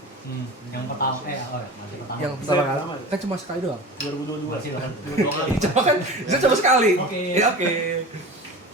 Yang pertama masih pertama. Yang pertama kali kan cuma sekali doang. 2022. Masih kan. Cuma kan ZEP cuma sekali. Oke.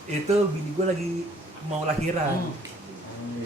Itu bini gue lagi mau lahiran.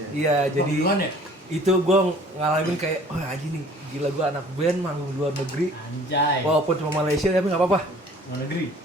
Iya, jadi duluan ya? itu gue ngalamin kayak, oh aja nih, gila gue anak band manggung luar negeri. Anjay. Walaupun cuma Malaysia tapi nggak apa-apa.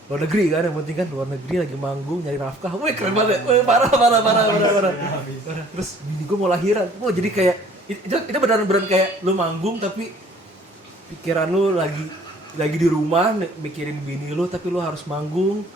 Luar Negeri kan, yang penting kan luar negeri lagi manggung nyari nafkah. Wih keren banget, wih parah. Terus bini gue mau lahiran. Wah jadi kayak itu beneran kayak lu manggung tapi pikiran lu lagi di rumah mikirin bini lu, tapi lu harus manggung.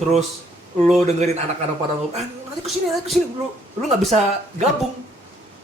Terus lu dengerin anak-anak pada ngomong, nanti kesini, lu nggak bisa gabung.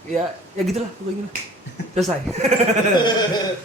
Ya gitulah pokoknya. Selesai.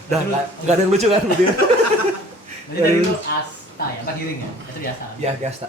Udah nggak ada yang lucu kan berarti. Jadi dari lu Asta ya, apa Giring ya? Itu di Asta. Ya di Asta.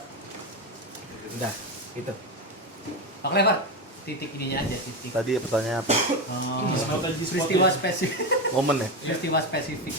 Udah, gitu. Pak Levar, titik ininya aja, titik. Tadi pertanyaan apa? Peristiwa spesifik. Momen ya? Peristiwa spesifik.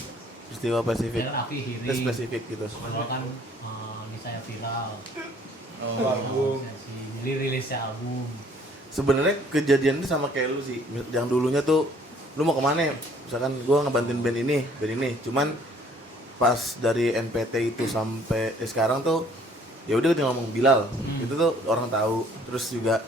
peristiwa Pasifik. Jalan api Itu Hiri. spesifik gitu. Padahal kan ini saya viral. album. Si Billy rilisnya album. Sebenarnya kejadian itu sama kayak lu sih. Yang dulunya tuh lu mau kemana ya? Misalkan gua ngebantuin band ini. Cuman pas dari NPT itu sampai sekarang tuh ya udah dia ngomong Bilal. Itu tuh orang tahu. Terus juga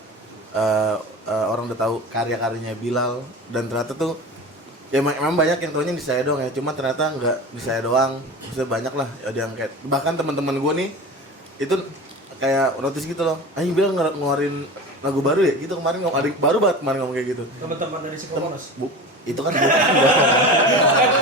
orang udah tahu karya-karyanya Bilal dan ternyata tuh ya memang banyak yang taunya di saya doang ya. Cuma ternyata nggak di saya doang. Maksudnya banyak lah ada yang kayak bahkan teman-teman gua nih itu kayak notice gitu loh. Ayo Bilal ngeluarin lagu baru ya gitu kemarin baru banget kemarin ngomong kayak gitu. Teman-teman dari Psikomonas. Itu kan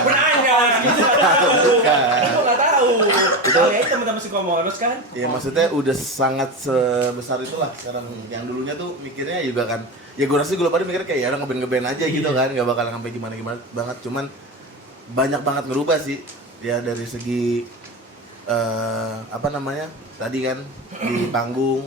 Benanya gitu. Bukan. Aku enggak tahu. Itu- Ya teman-teman Psikomonas kan. ya maksudnya udah sangat sebesar itulah sekarang. Yang dulunya tuh mikirnya juga kan ya gue rasa gue pada mikirnya kayak ya udah ngeband aja gitu kan nggak bakal sampai gimana banget cuman banyak banget ngerubah sih ya dari segi apa namanya tadi kan di panggung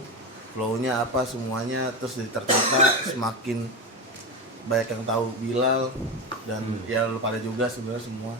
flow-nya apa semuanya terus ternyata semakin banyak yang tahu Bilal dan ya lu pada juga sebenarnya semua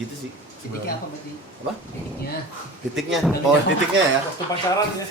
gitu sih Titiknya apa berarti? apa Titiknya. titiknya ya Waktu pacaran ya.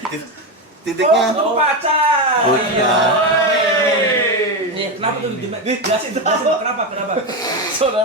titiknya Oh, pacar. Oh, iya. Nih, kenapa tuh jelasin kenapa?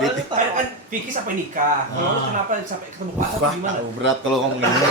Titik. Kan Vicky sampai nikah. Kalau lu kenapa sampai ketemu pacar Wah, tuh gimana? tahu berat kalau ngomongin ini.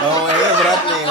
Ngomongnya berat nih.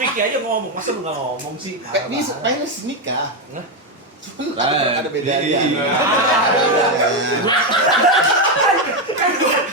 Vicky aja ngomong, masa lu nggak ngomong sih? Pengen nikah. Hah? Cuman ada bedanya. Iya.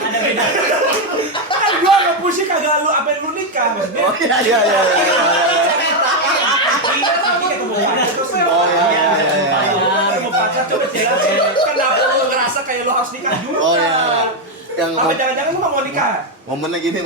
Ada beda. Kan gua nggak pusing kagak lu apa lu nikah maksudnya. Oh iya. Iya, Vicky ketemu pacar terus. Oh iya. Ketemu pacar coba jelasin. Kenapa lu ngerasa kayak lu harus nikah juga? Oh iya. Yang Apa jangan-jangan lu nggak mau nikah? momennya gini.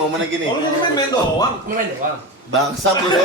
Oh, lu main doang. Main doang. Bangsat lu ya.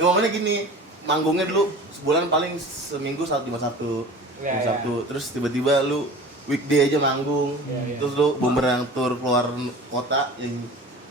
Momennya gini, manggungnya dulu sebulan paling seminggu Jumat Sabtu. Iya, Jumat Sabtu. Terus tiba-tiba lu weekday aja manggung. Iya. Terus lu bumerang tour keluar kota yang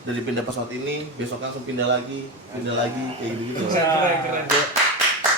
dari pindah pesawat ini, besok langsung pindah lagi kayak gitu. Keren.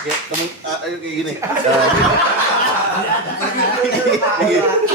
Ya, kamu kayak gini.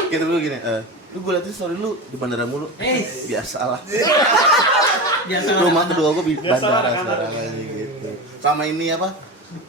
Gitu dulu gini. Lu gue liatin story lu di bandara mulu. Biasalah. Biasa. Rumah kedua gue di Biasalah, bandara kan. sekarang aja gitu. Sama ini apa?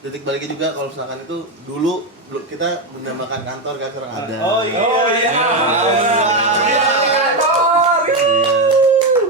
Titik baliknya juga kalau misalkan itu dulu kita mendambakan kantor kan sekarang ada. Oh iya.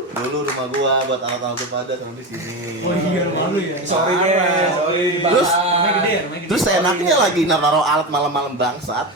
Dulu rumah gua buat alat-alat pada taruh di sini. Oh iya, malu ya. Sorry. Terus Rumahnya gede. terus enaknya lagi naruh alat malam-malam bangsat.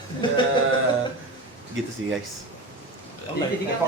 Gitu sih guys. Titik Di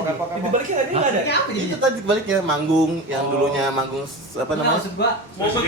baliknya nggak ada. apa jadi? Itu tadi baliknya manggung yang dulunya manggung apa namanya? Maksud gua,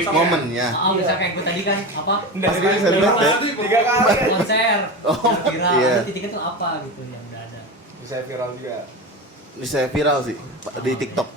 Momennya. misal kayak gue tadi kan apa? Pasti ini selebret ya. 3 kali. Konser. Oh, Viral. iya. Itu titiknya tuh apa gitu yang udah ada. Bisa viral juga. Ini saya viral sih di TikTok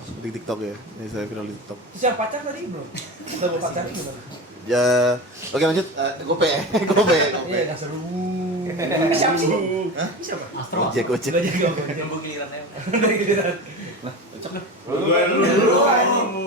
ya. Ini saya viral di TikTok. Terus yang pacar tadi belum? Udah pacar gimana? Ya, oke lanjut. Gope. Iya, nggak seru. Siapa sih? Siapa? Astro. Ojek. Nunggu giliran ya. Dari giliran.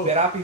Biar rapi.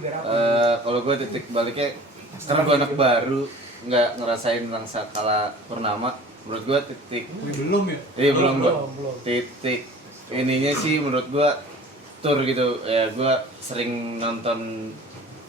Kalau gue titik baliknya karena gue anak baru nggak ngerasain langsa kala purnama. Menurut gue titik Belum ya? iya belum gue Belum. titik ininya sih menurut gue tour gitu ya. Gue sering nonton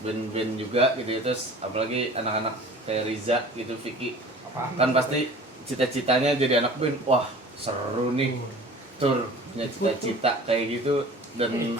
band-band juga gitu ya. Terus apalagi anak-anak kayak Riza gitu, Vicky kan pasti cita-citanya jadi anak band. Wah seru nih tour, punya cita-cita kayak gitu dan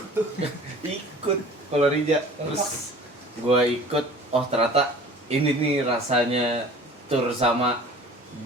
ikut kalau Riza. Terus gue ikut, oh ternyata ini nih rasanya tour sama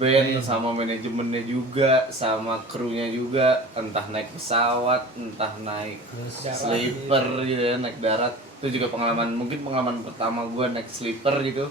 band, sama manajemennya juga, sama krunya juga, entah naik pesawat, entah naik sleeper gitu ya, naik darat. Itu juga mungkin pengalaman pertama gue naik sleeper gitu.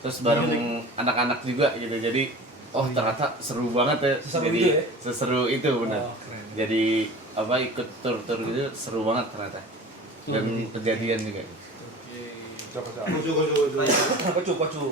Terus bareng anak-anak juga gitu. Jadi ternyata seru banget ya. Seseru Jadi itu ya? seseru itu benar. Oh, keren. Jadi ikut tur-tur gitu seru banget ternyata. Dan kejadian juga. Kocu.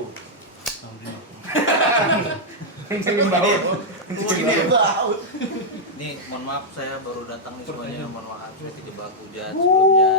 Nih, mohon maaf saya baru datang nih semuanya. Mohon maaf saya terjebak hujan sebelumnya.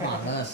Malas.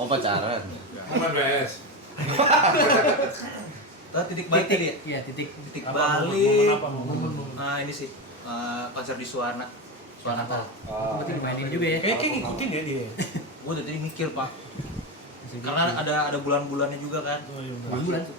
Oh pacaran. Main BS. Titik balik tadi ya? Iya, titik. Titik Apa, balik. momen apa? Nah, ini sih konser di Suwana Hall. Berarti dimainin juga ya. Kayak ngikutin ya dia. Gue dari tadi mikir pak, karena ada bulan-bulannya juga kan. Bulan tuh.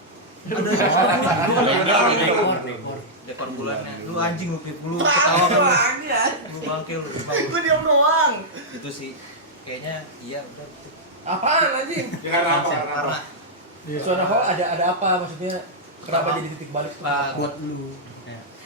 Dekor bulannya. Lu anjing lu klip lu ketawa kan. Lu bangke lu. Gue diam doang. Itu sih kayaknya iya udah. Apaan anjing? Karena Di Suwana Hall ada apa maksudnya? Kenapa jadi titik balik? Buat lu.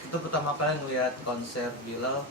itu pertama kali ngeliat konser Bilal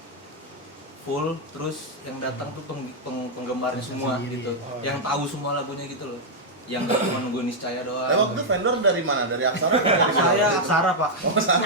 full, terus yang datang tuh penggemarnya semua gitu, yang tahu semua lagunya gitu loh, yang gak cuma nunggu Niscaya doang. Waktu itu vendor dari mana? Dari Aksara? Saya Aksara pak. Oh, sama.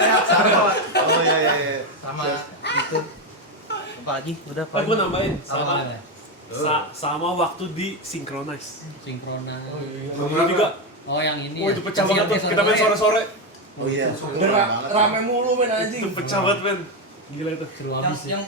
Saya Aksara pak. Oh iya. Sama itu. Apa lagi? Udah Oh, gue nambahin Sama sama waktu di Synchronize. Sinkronan. Lu juga. Oh yang ini. Oh, itu pecah banget tuh. Kita main sore-sore. Oh iya. Rame mulu men anjing. Itu pecah banget, men. Gila itu. Seru habis. yang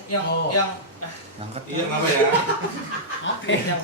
Iya kenapa ya? yang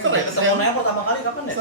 ketemuannya pertama kali kapan deh?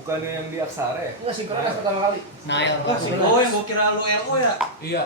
Bukannya yang di Aksara ya? Enggak sinkronis pertama kali. Nail. Oh yang gua kira lu LO ya? Iya.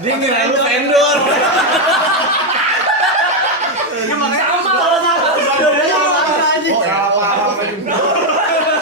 Dia ngira lu vendor. Ya makanya sama. Oh,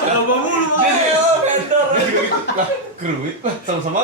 Sama mulu. Dia vendor. Keruit lah, sama-sama.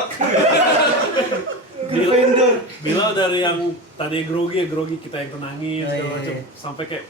Bila dari yang tadi grogi kita yang tenangin segala iya, macam iya. sampai kayak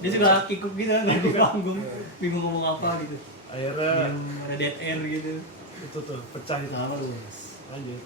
Dia juga kikuk gitu kan di panggung, bingung ngomong apa gitu. akhirnya Ada dead air gitu. itu tuh pecah itu. Lanjut.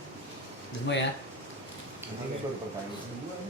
Semua ya.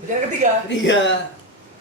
Yang ketiga. Tiga.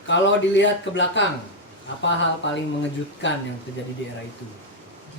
Kalau dilihat ke belakang, apa hal paling mengejutkan yang terjadi di era itu?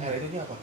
Itunya apa?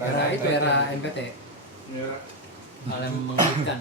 Era itu era NPT. Hal yang mengejutkan.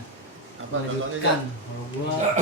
Apa Mengejutkan. Kalau gua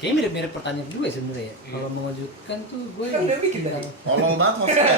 kayaknya mirip-mirip pertanyaan gue sebenarnya ya. Kalau mengejutkan tuh gue Kan udah bikin tadi. Ngomong banget maksudnya.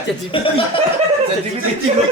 ChatGPT gue.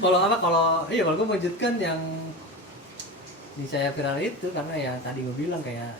Kalau apa? Kalau gue mengejutkan yang di saya viral itu karena ya tadi gue bilang kayak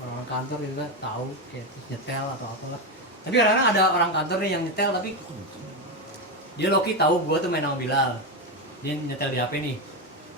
orang kantor juga tahu kayak terus nyetel atau apalah. Tapi kadang-kadang ada orang kantor nih yang nyetel tapi dia Loki tahu gue tuh main sama Bilal. Dia nyetel di HP nih.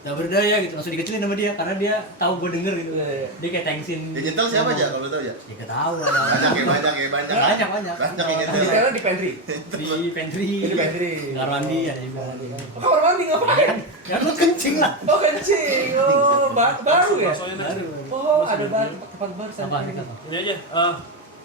Gak berdaya gitu, langsung dikecilin sama dia karena dia tahu gue denger gitu. Dia kayak thanksin. Digital siapa aja kalau tahu ya? Ya gak tahu lah. Banyak ya. Banyak. Banyak yang Di nyetel. di pantry. Di pantry. Di pantry. Kamar mandi ya juga. Kamar mandi ngapain? Ya lu kencing lah. Oh kencing. Oh baru ya? Baru. Oh ada tempat baru. Apa nih kata? Ini aja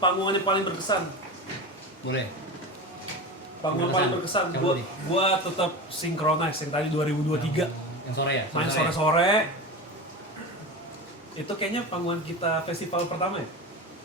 panggungan yang paling berkesan. Boleh. Panggungan paling berkesan Siapa nih? gua tetap Synchronize yang tadi 2023. Yang sore ya? Main sore-sore. Itu kayaknya panggungan kita festival pertama ya?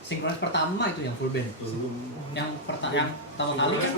Sinkronis pertama itu yang full band. Yang pertama kali kan?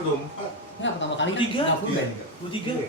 Enggak, pertama kali kan Tiga. enggak full band. Tiga.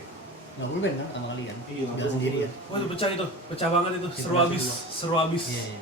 Enggak full band kan pertama kali kan? Iya, Jalan sendiri kan? Wah itu pecah banget itu, seru abis. Iya, iya.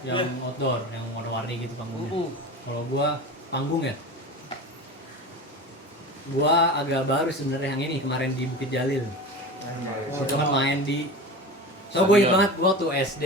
Yang outdoor, yang warna-warni gitu panggungnya. Kalau gua panggung ya. Gua agak baru sebenarnya yang ini kemarin di Bukit Jalil. Itu kan main di so gue inget banget gua waktu SD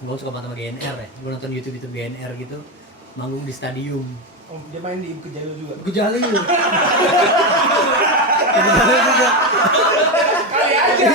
gue suka banget sama GNR ya. Gue nonton YouTube GNR gitu manggung di stadium. Oh dia main di Bukit Jalil juga. Bukit Jalil. Bukit Jalil juga. Kali aja.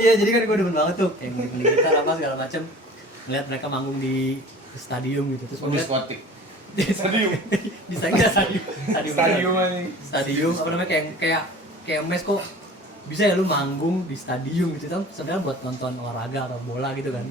Iya, jadi kan gue demen banget tuh kayak beli gitar apa segala macem. Ngeliat mereka manggung di stadium gitu terus gue liat Diskotik. di stadium. Bisa enggak stadium apa namanya kayak mes kok bisa ya lu manggung di stadium gitu kan sebenarnya buat nonton olahraga atau bola gitu kan.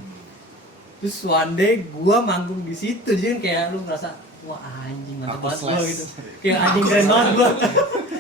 Terus one day gua manggung di situ jadi kan kayak lu ngerasa wah anjing mantap banget gua gitu. Kayak anjing keren banget gua.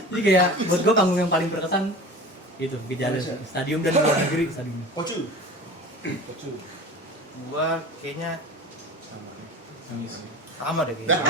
Jadi kayak buat gua panggung yang paling berkesan gitu di jalan stadium dan luar negeri stadium. Kocu. Gua kayaknya sama deh kayaknya.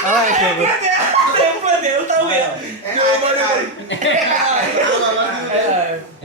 Salah ya kayak gua. Tempat ya, lu tahu ya?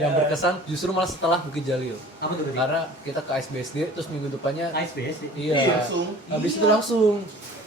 Yang berkesan justru malah setelah Bukit Jalil. Apa tuh? Karena kita ke ASBSD terus minggu depannya ASBS sih. iya. Habis itu langsung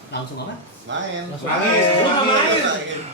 Langsung apa? Main. Lu nggak main.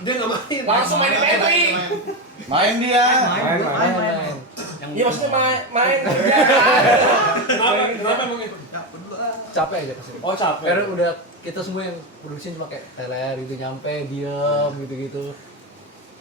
Dia nggak main. Langsung main di pantry. Main dia. Main. Yang Iya maksudnya main kerja. Kenapa emang itu? Capek aja kesini. Oh capek. Karena udah kita semua yang produksi cuma kayak teler gitu nyampe diem gitu-gitu.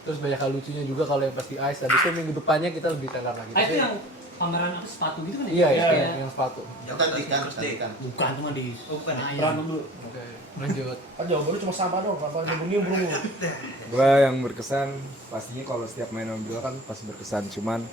Terus banyak hal lucunya juga kalau yang pasti ice. Habis itu minggu depannya kita lebih teler lagi. Ah, itu yang pameran apa sepatu gitu kan ya? Iya, Iya, iya, iya. yang sepatu. Yang tadi kan, tadi kan. Bukan cuma di bukan ya? Berantem dulu. Oke, lanjut. Kan jawaban lu cuma sama dong, apa nyembunyi bro. Gua yang berkesan pastinya kalau setiap main mobil kan pasti berkesan. Cuman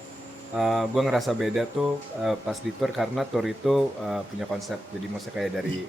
gua ngerasa beda tuh pas di tour karena tour itu punya konsep. Jadi maksudnya kayak dari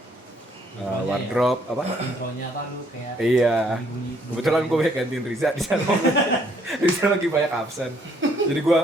wardrobe apa? intronya apa lu kayak Iya. bunyi-bunyi. Kebetulan gue banyak gantiin Riza di sana. Riza lagi banyak absen. Jadi gue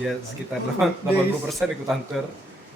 ya sekitar 80% ikutan tour.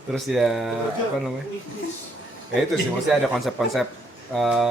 Terus ya apa namanya? Ya itu sih maksudnya ada konsep-konsep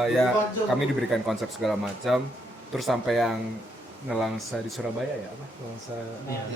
ya kami diberikan konsep segala macam. Terus sampai yang Nelangsa di Surabaya ya apa? Nelangsa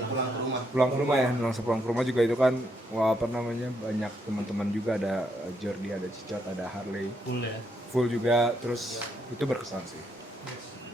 Pulang ke rumah. pulang ke rumah ya, Nelangsa pulang ke rumah juga itu kan wah apa namanya banyak teman-teman juga ada Jordi, ada Cicot, ada Harley. Full ya. Full juga terus itu berkesan sih.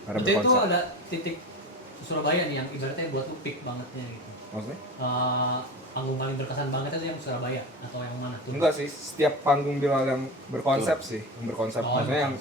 Karena Berarti itu berkonsep. ada titik Surabaya nih yang ibaratnya buat lu peak bangetnya gitu. Maksudnya? Panggung paling berkesan banget itu yang Surabaya atau yang mana tuh? Enggak sih, setiap panggung Bilal yang berkonsep sih, yang berkonsep maksudnya yang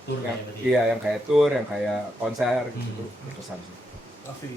tour yang ya berarti. iya yang kayak tour, yang kayak konser gitu berkesan sih. Afi.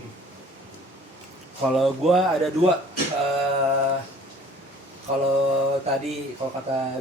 Kalau gua ada dua. Kalau tadi kalau kata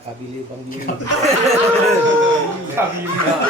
Kak Billy Bang Billy.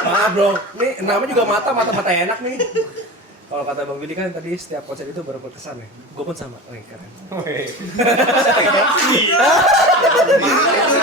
Maaf bro, ini namanya juga mata enak nih. Kalau kata Bang Billy kan tadi setiap konser itu berkesan ya. Gue pun sama, keren.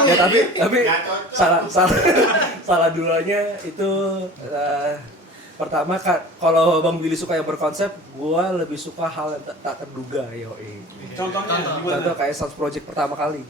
Ya tapi salah dulunya itu pertama kalau Bang Billy suka yang berkonsep, gua lebih suka hal yang tak terduga yoi. Contoh kayak Sound Project pertama kali.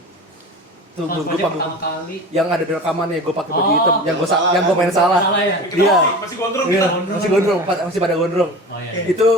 Tuh Sound gua Project pertama kali yang ada di rekamannya gua pakai baju Oh, hitam, yang salah. gua main salah. salah ya? Iya. Masih gondrong Iya, kita. masih gondrong, masih pada gondrong. Oh iya. Itu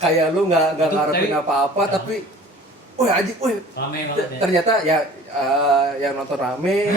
kayak lu nggak Itu ngarepin tapi- apa-apa tapi anjing, Rame banget ya. ternyata ya yang nonton rame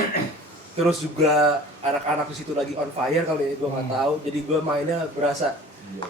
terus juga anak-anak di situ lagi on fire kali ya, gue nggak tahu jadi gue mainnya berasa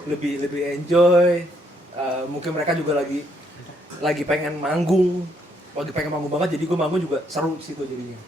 lebih enjoy. Mungkin mereka juga lagi pengen manggung banget jadi gue manggung juga seru di situ jadinya.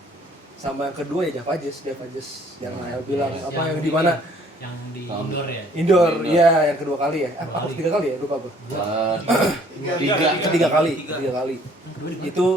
Sama yang kedua ya Javajes yang Nael bilang apa yang di mana Yang di indoor ya. indoor, iya yang kedua kali ya, apa kali. tiga kali ya lupa gue. Tiga. Tiga kali itu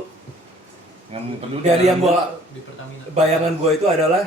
Yang kedua dari yang gua Di Pertamina. bayangan gua itu adalah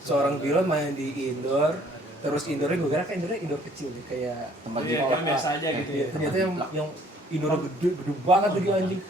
seorang Bilal main di indoor, terus indoornya gua kira kayak indoor kecil nih kayak tempat Iya, gym. yang biasa aja gitu ya. ternyata yang indoor gede banget lagi anjing.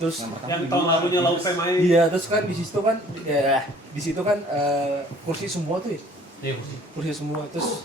Terus Yang tahun lalunya Laupe main. iya terus kan di situ kan kursi semua tuh ya, Iya, kursi semua terus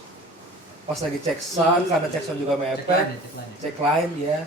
pas lagi cek sound karena cek sound juga mepet, cek line ya.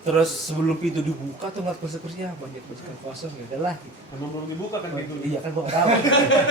Terus sebelum pintu dibuka tuh ngeliat kursi-kursi banyak kosong ya udahlah. Emang belum dibuka kan gitu. Iya kan gua nggak tahu.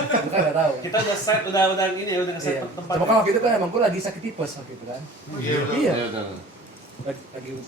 Gua kan nggak tahu. Kita udah set, udah ini ya, udah nge-set Iya. tempat. Cuma kan waktu itu kan emang gue lagi sakit tipes waktu itu kan. Iya, Iya. Iya, udah.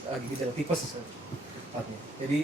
Lagi gejala tipes tepatnya. Jadi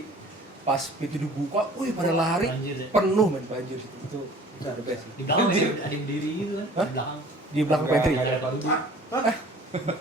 pas pintu dibuka, pada lari Banjir ya. penuh main banjir itu ada best. Di belakang ada yang berdiri gitu kan. Hah? Di belakang. Di belakang pantry. Ada apa dulu?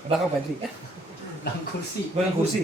Belakang pantry. Belakang kursi. Belakang kursi.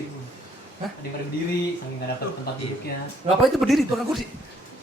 Ada yang pada berdiri, saking nggak dapet tempat duduknya. Ngapain itu berdiri di belakang kursi?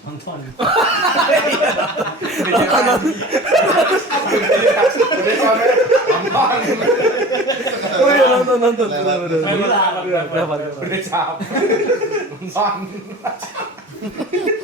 Nonton. Oh iya nonton. Udah capek.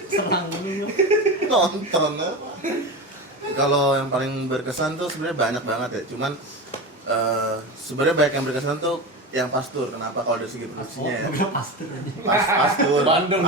Serang dulu. Nonton apa? Kalau yang paling berkesan tuh sebenarnya banyak banget ya. Cuman sebenarnya banyak yang berkesan tuh yang pastur. Kenapa kalau dari segi produksinya ya? Pastur aja. Pastur. Bandung.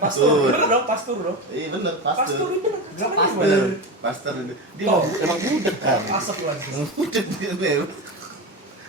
Pastur. Bener dong pastur bro. Iya bener pastur. Pastur. Pastur. Dia emang budek kan. Asap lagi. Budek dia.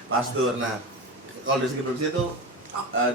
Pastur. Nah, kalau dari segi produksi tuh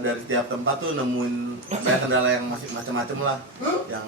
dari tiap tempat tuh nemuin banyak kendala yang masih macam-macam lah, yang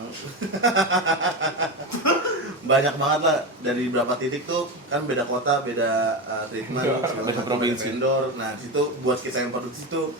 banyak banget lah dari beberapa titik tuh kan beda kota, beda treatment, beda provinsi. vendor. Nah di situ buat kita yang produksi tuh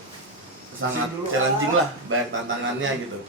sangat challenging lah, banyak tantangannya gitu.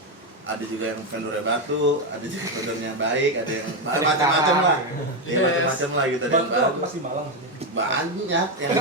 Ada juga yang vendornya batu, ada juga vendornya baik, ada yang macam-macam lah, ya macam-macam lah gitu. Ada yang bagus, Pasti Malang. banyak yang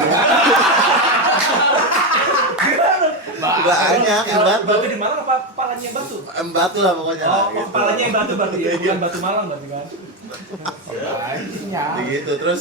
Banyak yang batu. Batu di Malang apa kepalanya yang batu? Batu lah pokoknya. Oh, gitu. kepalanya yang batu berarti ya, bukan batu Malang berarti kan? Gitu terus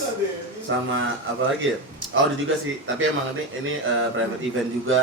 sama apa lagi ya? Oh ada juga sih, tapi emang ini private event juga.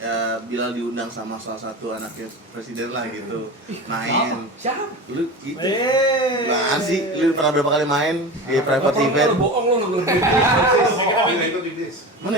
Ya, Bilal diundang sama salah satu anaknya presiden lah gitu main. Siapa? Lu gitu. Gimana sih? Lu pernah berapa kali main di private event? Bohong lu. Mana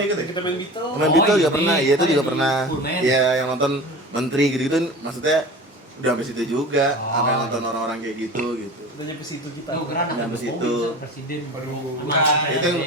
ikut ya? Kita main Beatle. Main Beatle juga ini. pernah, iya itu Oh, juga yang pernah. di Pullman. Iya yang nonton menteri gitu-gitu maksudnya udah sampai situ juga, Oh. sampai nonton orang-orang kayak gitu. Udah nyampe situ kita. Lu keren Nyampe anak situ. presiden baru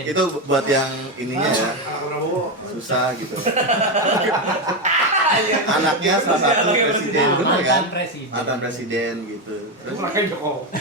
Itu buat yang ininya ya. Susah gitu. Anaknya salah satu presiden bener kan? Mantan presiden gitu. Terus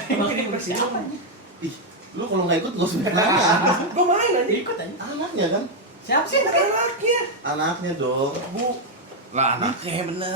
Emang ini presiden. ih, lu kalau nggak ikut gak usah nanya. Gua main aja. ikut aja. Anaknya kan? Siapa sih? Anaknya. Anaknya dong. Bu. Lah Anaknya bener.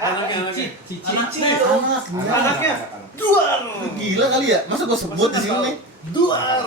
Anaknya. Cici. Anaknya. Duar. Gila kali ya? Masa gua sebut di sini nih? Duar.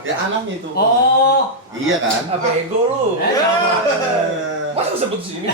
Ya anaknya itu. Oh. Iya kan? Apa ego lu? Masa lu sebut sini?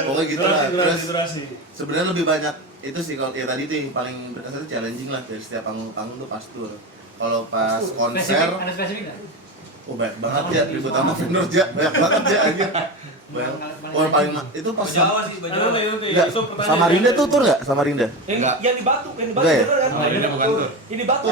Pokoknya gitu lah. Terus Durasi. sebenarnya lebih banyak itu sih kalau ya tadi tuh yang paling berkesan itu challenging lah dari setiap panggung tuh pas tour. Kalau pas konser, Ada spesifik nggak? oh banyak banget ya ribut sama vendor ya, banyak banget ya anjir. Banyak. Oh paling itu pas Jawa sih, Jawa. enggak, Samarinda tuh tour enggak? Samarinda? Yang di Batu, Enggak ya? bener kan? Samarinda bukan tour. Ini Batu.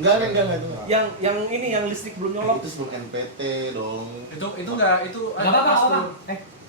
Enggak itu. Yang ini yang listrik belum nyolok. Itu sebelum NPT dong. Itu enggak, itu Nggak apa-apa, nggak apa-apa.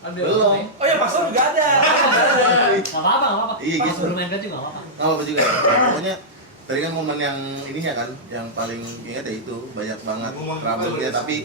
ada. Belum. Oh ya Pastor juga ada. Nggak apa-apa, nggak apa-apa. Iya, Pas gitu. belum main juga nggak apa-apa. Nggak apa juga ya. Pokoknya tadi kan momen yang ininya kan, yang paling ingat ya itu banyak banget rambutnya, tapi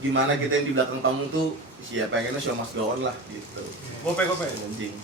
gimana kita yang di belakang panggung tuh ya pengennya show must go on lah gitu. Gope. Anjing.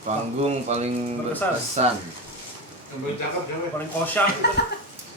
panggung paling Berkesan. berkesan. Paling kosyak gitu.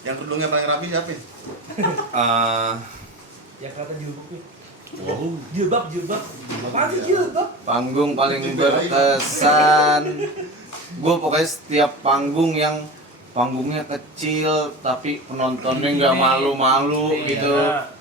Yang kerudungnya paling rapi siapa? Ya? Yang kata jilbabnya. Wow. Jilbab. Apaan sih jilbab? Panggung paling berkesan. Gue pokoknya setiap panggung yang panggungnya kecil tapi penontonnya nggak malu-malu gitu.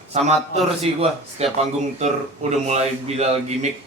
Sama tour sih gue, setiap panggung tour udah mulai Bilal gimmick,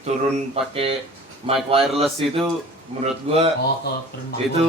turun pakai mic wireless itu menurut gue Oh, ke turun mabuk. itu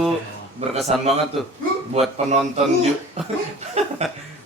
berkesan banget tuh buat penonton juga.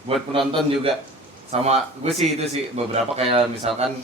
Buat penonton juga. Sama gue sih itu sih beberapa kayak misalkan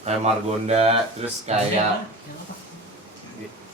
kayak Margonda, terus kayak Yang apa?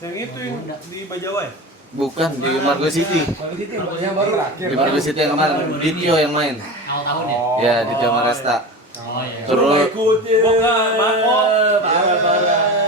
Yang itu yang di Bajawa ya? bukan di Margo City. Yang baru Di Margo City yang kemarin Dityo yang main. Awal tahun ya? Ya, Dityo Maresta. Oh iya. Terus Gua nggak Bangkok.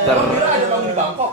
ada bangun di Bangkok.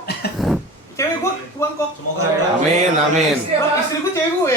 Cewek gua ke Bangkok. Semoga amin. Istri gua cewek gue.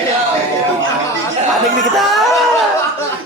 Ada yang dikit.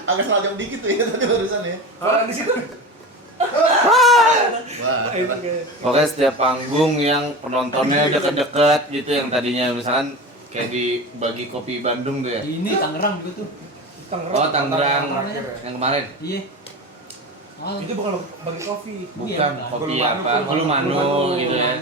Agak salah jam dikit tuh ya tadi barusan ya. Orang di situ. Wah. Pokoknya setiap panggung yang penontonnya deket-deket gitu yang tadinya misalkan kayak dibagi kopi Bandung tuh ya. Ini Tangerang juga tuh. Oh, Tangerang yang kemarin. Iya. Oh, Itu bukan bagi kopi. Bukan kopi apa? Lu Manu gitu ya.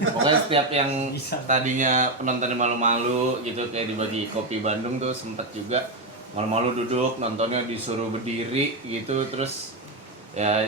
Pokoknya setiap yang tadinya penontonnya malu-malu gitu kayak dibagi kopi Bandung tuh sempet juga malu-malu duduk nontonnya disuruh berdiri gitu terus ya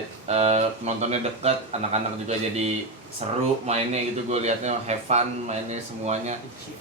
penontonnya dekat anak-anak juga jadi seru mainnya gitu gue liatnya have fun mainnya semuanya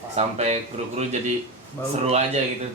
sampai kru-kru jadi seru aja gitu.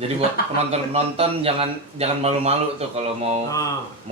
Jadi buat penonton jangan malu-malu tuh kalau mau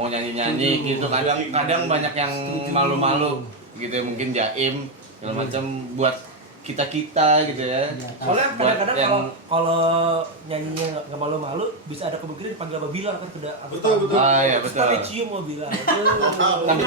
nyanyi-nyanyi gitu kadang banyak yang malu-malu gitu ya, mungkin jaim segala macam buat kita gitu ya. Soalnya Buat kadang-kadang yang- kalau nyanyinya nggak malu-malu bisa ada kemungkinan dipanggil sama Bilal kan udah Betul. Ah ya betul. Tapi cium sama Bilal. Tapi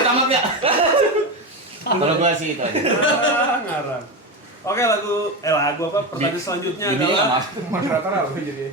tamat ya. Kalau gua sih itu aja. Ngarang. Oke lagu apa? Pertanyaan selanjutnya Ini adalah Rata-rata jadi.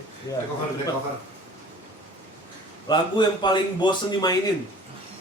lagu yang paling bosen dimainin.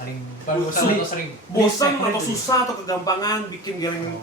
paling Bosan. atau sering. Bosan Least atau favorite. susah atau kegampangan bikin gereng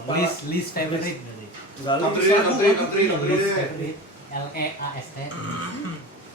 Least favorite berarti. Enggak lu Top 3 Least favorite. LEAST.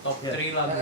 Top Ya. 3 lagu.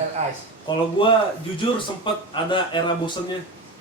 Kalau gua jujur sempet ada era bosennya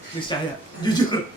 niscaya. Jujur.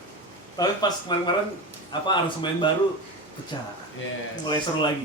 Tapi pas kemarin-kemarin apa aransemen baru pecah. Yes. Mulai seru lagi.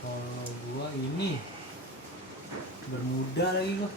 Kalau gua ini Bermuda lagi gua.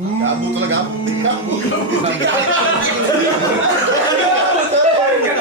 Gabung kalau gabung.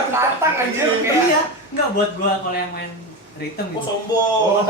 Tantang anjir Iya, enggak buat gua kalau yang main rhythm Oh gitu. sombong.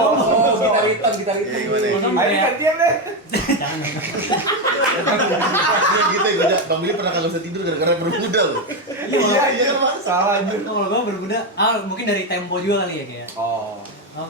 gitar hitam. Maksudnya Ayo kayak- gantian deh. Jangan. Iya gitu ya, gue Bang Billy pernah kagak bisa tidur gara-gara bermuda loh. Iya, Mas. Salah anjir. Kalau gua bermuda, mungkin dari tempo juga kali ya kayak. Oh.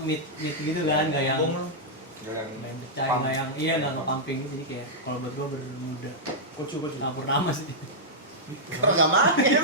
Mid gitu kan, nggak yang Yang pecah, nggak yang nggak nge-pumping jadi kayak kalau buat gua bermuda. Kocu. Campur nama sih. Karena nggak main.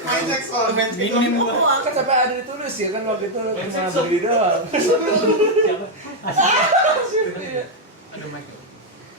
Main seksual, main Minim gua. Kan sampai ada ditulis ya kan waktu itu cuma beli doang. Siapa?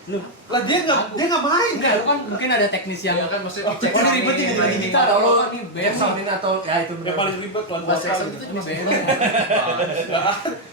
Lu Lah dia nggak main. enggak, lu kan mungkin ada teknis yang kan maksudnya cek ini ribet ini lagi gitar kalau ini band band soundin atau ya itu Yang paling ribet lagu Pas apa section gitu. itu cuma band.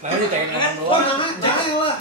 Nah ini cengeng Oh, doang. jangan lah.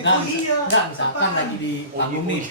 nah, enggak misalkan lagi di panggung nih.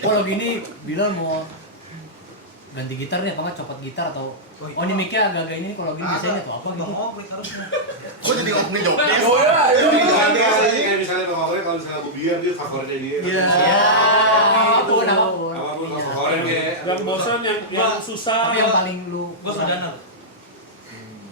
Kalau gini Bilal mau ganti gitar nih apa nggak copot gitar atau ini mic-nya agak-agak ini kalau gini biasanya tuh apa gitu. Kok jadi ngomongin jawabnya? Oh ya, Kayak misalnya Bang Favorit kalau misalnya lagu biar dia favoritnya dia. Ya, apapun apapun. Apapun Iya. favoritnya. Yang bosan yang susah. Tapi yang paling lu Gua sadar.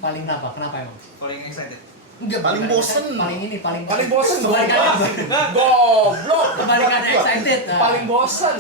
paling kenapa emang? Paling excited. Enggak, paling bosen. Paling bosen dong. Kebalikannya Goblok. kebalikannya excited. Nah. Paling bosan,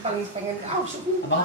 paling pengen Abang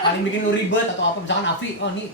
paling bikin lu ribet atau apa misalkan Afi, oh nih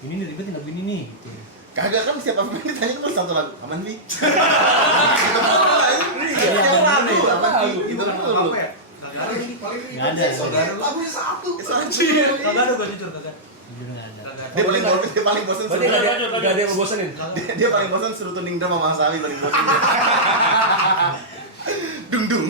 ini nih ribetin lagu ini nih gitu. Kagak kan setiap apa ditanya cuma satu lagu. Aman Bi. Iya, Lagu aman Bi. Gitu dulu. Nggak ada. Lagunya satu. Anjir. Kagak ada gua jujur kagak. Jujur nggak ada. Dia paling bosen Berarti suruh nggak ada yang ngebosenin. dia paling bosen suruh tuning drum sama Mas Ali paling bosen. Dung.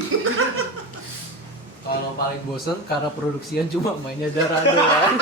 Kalau paling bosen karena produksian cuma mainnya Dara doang.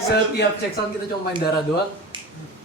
Setiap check sound kita cuma main Dara doang.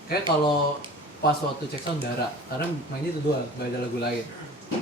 Kayak kalau pas waktu check sound Dara, karena mainnya itu doang, nggak ada lagu lain.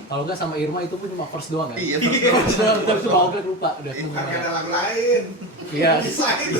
Kalau nggak sama Irma itu pun cuma verse doang kan? Iya. Verse doang, terus Bang lupa udah Kagak ada lagu lain. Iya, Bisanya itu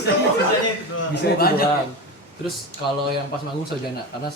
doang. bisa itu banyak doang. Terus kalau yang pas manggung Sojana, karena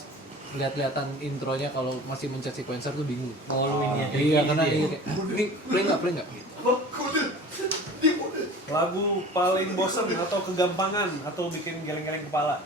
lihat-lihatan intronya kalau masih mencet sequencer tuh bingung. Oh lu ini ya. Iya, kayak karena gini iya dia. kayak, ini play nggak? Lagu paling bosan atau kegampangan atau bikin geleng-geleng kepala.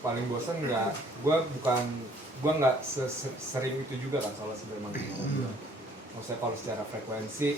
Paling bosan nggak, gue nggak sering itu juga kan soalnya sebenarnya manggung. Maksudnya kalau secara frekuensi,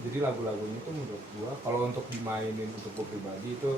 jadi lagu-lagunya tuh menurut gue kalau untuk dimainin untuk gue pribadi itu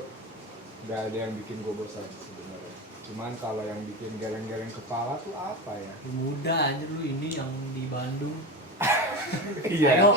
nggak ada yang bikin gue bosan sebenarnya. Cuman kalau yang bikin geleng-geleng kepala tuh apa ya? Muda anjir lu ini yang di Bandung. Iya. Ayo,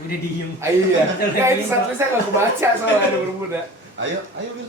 udah diem. Iya. Nggak, itu satu saya nggak kebaca soalnya ada bermuda. Ayo Bil.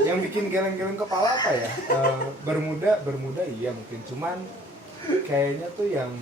Yang bikin geleng-geleng kepala apa ya? Bermuda iya mungkin, cuman kayaknya tuh yang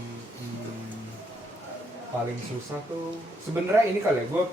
paling susah tuh sebenarnya ini kali ya, gue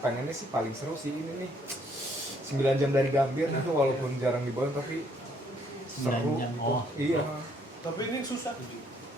pengennya sih paling seru sih ini nih 9 jam dari Gambir itu walaupun jarang dibawain tapi seru. 9 jam, oh. Iya. Tapi ini susah.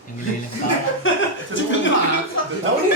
Yang geleng kepala. Tahu nih.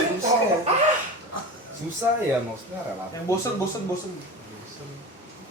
Susah ya maksudnya relatif. Yang bosan.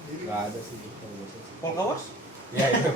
Nggak ada sih kalau bosan. Polkawas? Ya itu.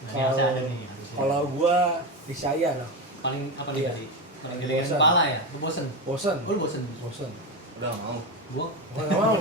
Nah, harusnya ada nih. harusnya. Kalau gua di saya lah. Paling apa nih Iya. tadi? Paling Bosan. geleng kepala ya? Lu bosen? Bosan. Oh, lu bosen? Bosan. Udah mau. Gua Nggak mau.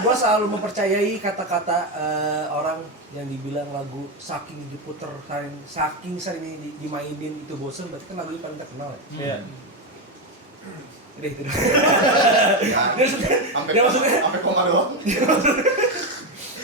gua selalu mempercayai kata-kata orang yang dibilang lagu saking diputer saking sering dimainin itu bosan, berarti kan lagunya paling terkenal ya. Iya. Udah itu. Sampai koma doang.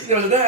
Ya maksudnya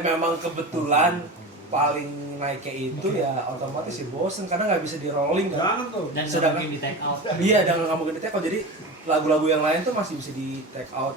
memang kebetulan paling naiknya itu ya otomatis sih bosen karena nggak bisa di rolling kan. Jangan tuh. dan Sedangkan- mungkin di take out. Iya, dan nggak mungkin di take out. Jadi lagu-lagu yang lain tuh masih bisa di take out.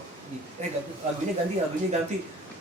Lagunya ganti.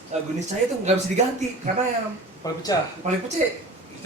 Lagu ini saya tuh nggak bisa diganti karena yang Paling pecah. paling pecah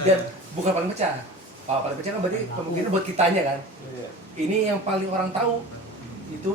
dan bukan paling pecah. Kalau paling pecah kan berarti kemungkinan buat kitanya kan. Iya. Ini yang paling orang tahu itu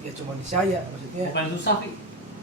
ya cuma di saya maksudnya. Paling susah, Vi.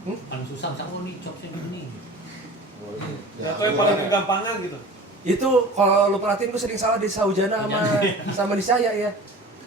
Hmm? Paling susah misalnya oh nih chopsnya gini. Atau yang paling kegampangan gitu. Itu kalau lu perhatiin gue sering salah di Saujana sama di saya ya.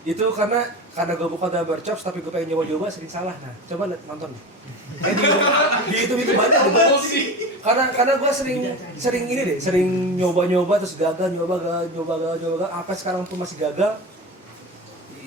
Itu karena gue bukan dabar chops tapi gue pengen nyoba-nyoba sering salah. Nah, coba nonton. Di itu banyak gitu. Karena gue sering ini deh, sering nyoba-nyoba terus gagal, nyoba apa sekarang pun masih gagal.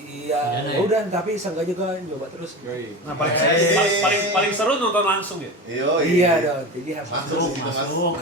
Iya, ya udah, tapi seenggaknya gue nyoba terus. Nah, paling seru nonton langsung ya? Iya dong, jadi harus masuk.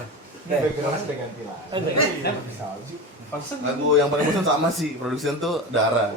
Lagu yang paling bosan sama sih production tuh Dara.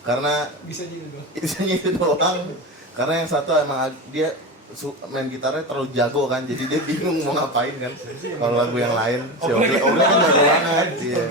Karena isinya itu doang. Karena yang satu emang dia main gitarnya terlalu jago kan, jadi dia bingung mau ngapain kan. Kalau lagu yang lain, si Ogle kan jago banget. Iya.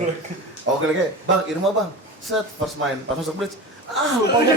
Ogle kayak, "Bang, ini mah Bang." Set first main, pas masuk bridge, lupa gue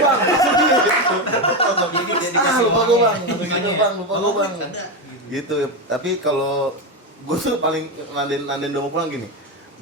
Bang. Lupa gue Bang. Gitu. Tapi kalau gue tuh paling nandain udah mau pulang gini.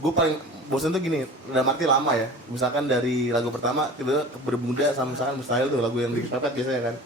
Gue paling bosan tuh gini, udah arti lama ya. Misalkan dari lagu pertama tiba-tiba bermuda sama misalkan Mustahil tuh lagu yang dikepepet biasanya kan.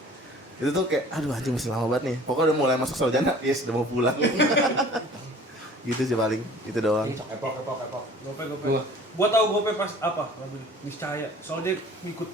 Itu tuh kayak aduh anjing masih lama banget nih. Pokoknya udah mulai masuk sarjana, yes udah mau pulang. Gitu sih paling, itu doang. Gope. Gua tahu Gope pas apa lagu Niscaya. Soalnya dia ngikut.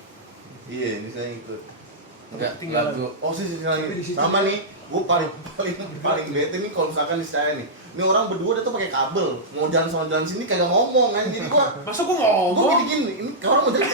Iya, ini saya ngikut. Enggak Tinggal lagu. Oh sih sama nih. Gue paling bete nih kalau misalkan di saya nih. Ini orang berdua dia tuh pakai kabel. Mau jalan sini kagak ngomong kan. Jadi masa gua ngomong? Gua gini. Ini orang mau jalan.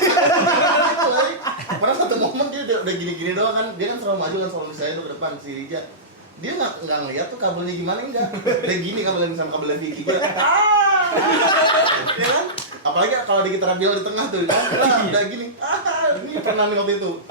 Padahal satu momen dia udah gini-gini doang kan. Dia kan selalu maju kan selalu saya tuh ke depan si Rija. Dia nggak ngeliat tuh kabelnya gimana enggak. Kayak gini kabelnya sama kabelnya Vicky. Ya kan? Apalagi kalau di gitar Bill di tengah tuh kan. Udah gini. Ini pernah nih waktu itu.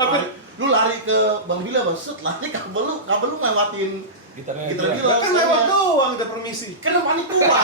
Lu lari ke Bang Bila, Bang, lari kabel lu ngelewatin gitar Bila. Kan lewat doang, kita permisi. Kan panik gua.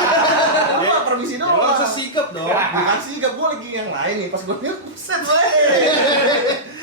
Gua permisi doang. Lu harus sikap dong. Bukan sikap, gua lagi yang lain nih. Pas gua lihat, buset gue.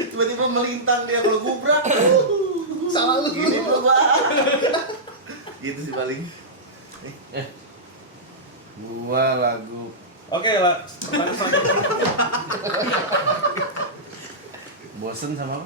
Tiba-tiba melintang dia kalau gubrak. Salah lu gini bro, Bang. Gitu sih paling. Gua lagu Oke lah, pertanyaan selanjutnya. bosen sama apa?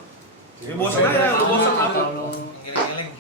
Ya bosan aja, lu bosan apa? Ngiling-ngiling.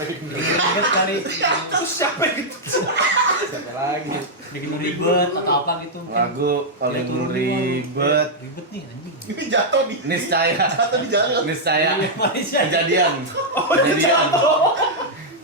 Ribet kali. Terus siapa gitu? Siapa lagi? Bikin ribet atau apa gitu. Lagu paling ribet. Ribet nih anjing. Ini jatuh nih. Niscaya. Jatuh di jalan. Niscaya. Malaysia.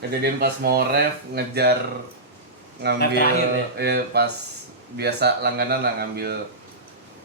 Kejadian pas mau ref ngejar ngambil terakhir pas biasa langganan lah ngambil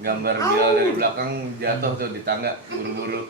gambar Bilal dari belakang jatuh tuh di tangga buru-buru.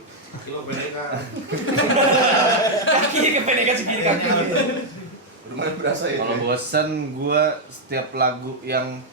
kaki kependekan segini kaki. Lumayan berasa ya. Kalau bosen gua setiap lagu yang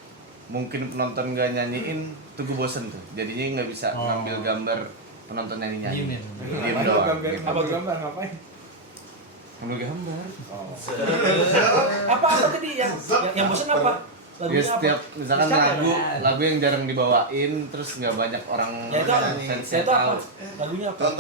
mungkin penonton gak nyanyiin tuh gua bosen tuh. Jadinya nggak bisa ngambil gambar penonton yang nyanyi. Diem doang. Apa gambar ngapain? Ngambil gambar. Apa tadi yang bosan apa? Ya setiap misalkan lagu yang jarang dibawain terus nggak banyak orang fans yang tahu. Lagunya apa?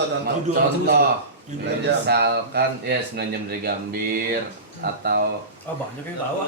Contoh misalkan ya 9 jam dari Gambir atau Banyak yang tahu.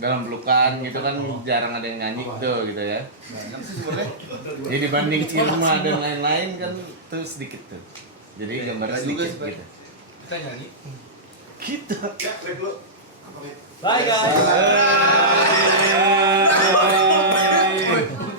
dalam pelukan gitu kan jarang ada yang nyanyi tuh gitu ya. Banyak sih sebenarnya. Ya dibanding Irma dan lain-lain kan tuh sedikit tuh. Jadi gambar sedikit gitu. Kita nyanyi. Kita. Ya, break dulu. Bye guys.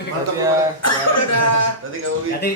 Mantap ya. Nanti kamu Hati.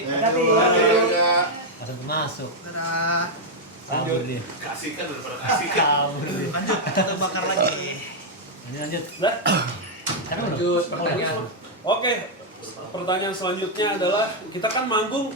Masuk. Dadah. Kabur dia. Kasihkan daripada kasihkan. Kabur dia. Lanjut, kita bakar lagi. Lanjut. Lanjut pertanyaan. Oke, pertanyaan selanjutnya adalah kita kan manggung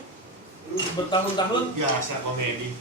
bertahun-tahun. Biasa komedi.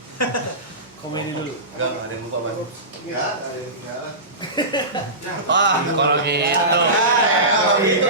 Komedi dulu. Enggak ada yang lupa Bang. Enggak ada yang ketinggalan. Wah, kalau gitu.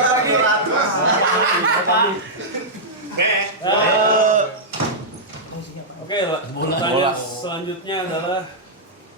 Oke, pertanyaan selanjutnya adalah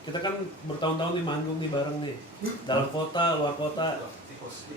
kita kan bertahun-tahun nih manggung nih bareng nih. Dalam kota, luar kota.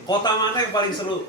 Kota mana yang paling seru?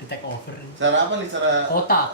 Di take over. Cara apa nih? Cara Kota.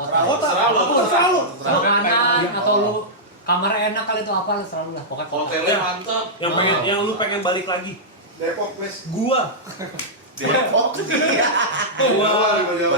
Selalu. Makanan atau lu kamar enak kali itu apa selalu lah pokoknya kota. Hotelnya mantap. Yang lu pengen balik lagi. Depok, please. Gua Depok.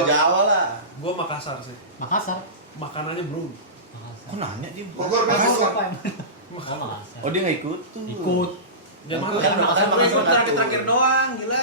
Jawa lah. Gua Makassar sih. Makassar. Makanannya belum. Kok nanya dia? Bogor, Makassar Bogor. apa emang? Oh, Makassar. Oh dia nggak ikut tuh. Ikut. Jangan Udah makan Itu terakhir doang, gila.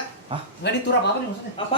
Nggak di tour apa nih maksudnya? Apa?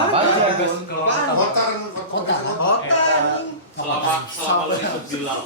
Kota. Kota anjing. Selama lu ikut Bilal.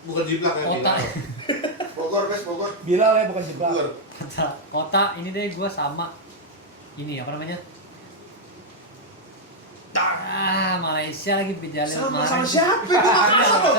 Bukan jiplak ya. Kota. Bogor, Bogor. Bilal ya bukan Jiplak. Bogor. Kota ini deh gue sama ini apa namanya? Malaysia lagi berjalan Sama siapa itu?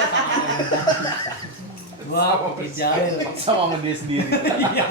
Gua berjalan Sama dia sendiri. iya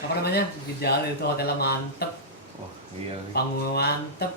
apa namanya berjalan itu hotelnya mantep, Wah, iya. panggungnya mantep,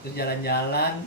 terus jalan-jalan.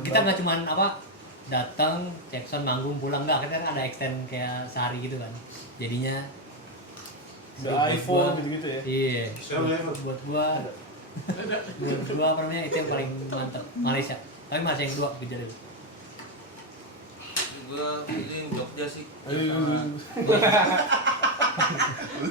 Kita nggak cuman apa datang Jackson manggung pulang nggak, kita kan ada extend kayak sehari gitu kan, jadinya Udah iPhone gitu-gitu ya. iya Siapa ya? buat gua apa namanya itu yang paling mantep Malaysia, tapi Malaysia yang dua berjalan. Gue ini Jogja sih.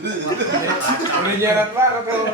Udah nyeret banget kalau.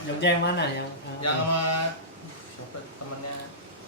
Jogja yang mana yang Yang sama siapa temannya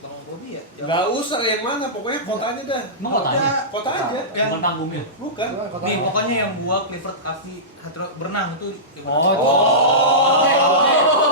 Bang Bobby ya? Nggak usah yang mana, pokoknya kotanya dah. Emang kotanya? Kota aja. bukan panggungnya? Bukan. Nih pokoknya yang gua Clifford Cafe Hard Rock berenang itu. Oh itu.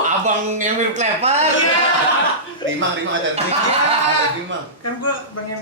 Abang yang mirip Klepas. Rimang ada Rimang. Kan gua pengen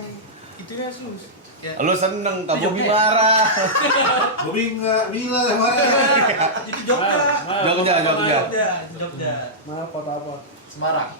itunya sus. Ya. Lu seneng, Itu kamu Jogja. marah. Bobby enggak, Bila lah mana. Itu Jogja. Jogja. Maaf, kota apa? Semarang.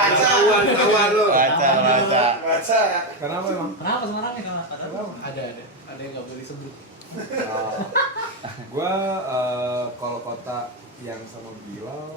Kawan lu. Baca. Kenapa emang? Kenapa Semarang nih kalau Ada yang nggak boleh disebut. Gua kalau kota yang sama Bilal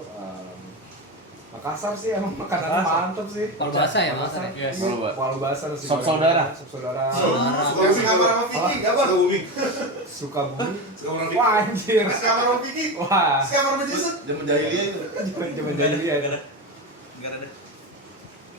Makassar sih, emang makanannya mantep sih. Palu Basah ya, Makassar ya? Yes. Palu Basah. Palu Basah nasi Sop goreng. saudara. Sop saudara. Sukabumi kamar sama Vicky, enggak apa? Sukabumi. Sukabumi. Kamar Vicky. Wah anjir. Kamar sama Vicky. Wah. Kamar sama Jason. Zaman jahiliyah itu. Jaman jahiliyah. Enggak ada.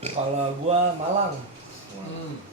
Kalau gua Malang.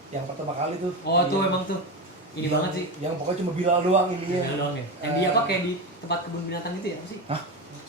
Yang pertama kali tuh. Oh tuh emang tuh ini Yang- banget sih. Yang pokoknya cuma Bilal doang ininya. Yang doang ya. Yang dia apa kayak di tempat kebun binatang itu ya apa sih?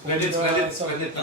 Splendid. Yang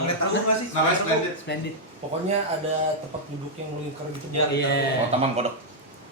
lihat tahu enggak sih? Namanya Splendid. Splendid. Pokoknya ada tempat duduk yang melingkar gitu. Ya, buat- iya. Oh, Taman Kodok.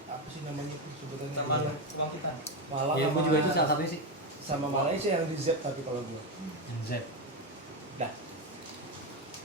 Apa sih namanya tuh sebutannya? Taman Ruang Kita. Malang Ya gua sama- juga itu salah satunya sih. sama Malaysia yang di Z tapi kalau gua. Z.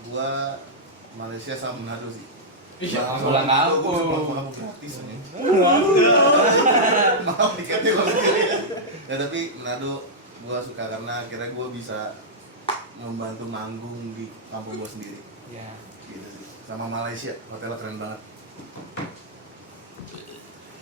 Gua Malaysia sama Manado sih. Pulang kampung. Pulang gratis nih. Maaf tiketnya kalau ya tapi Manado gua suka karena akhirnya gua bisa membantu manggung di kampung gua sendiri. Ya. Gitu sih. Sama Malaysia, hotelnya keren banget.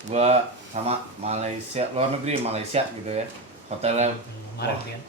Gua sama Malaysia, luar negeri Malaysia gitu ya. Hotelnya Kemarin kan.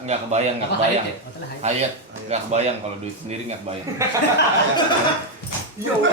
enggak kebayang, enggak Apa kebayang. Hyatt ya? Hotel Hyatt. Hyatt enggak kebayang kalau duit sendiri enggak kebayang. Yo, wey.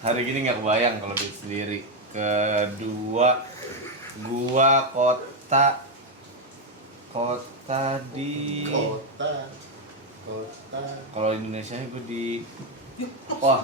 Hari gini enggak kebayang kalau duit sendiri. Kedua, gua kota di Kota. kalau Indonesia gua di wah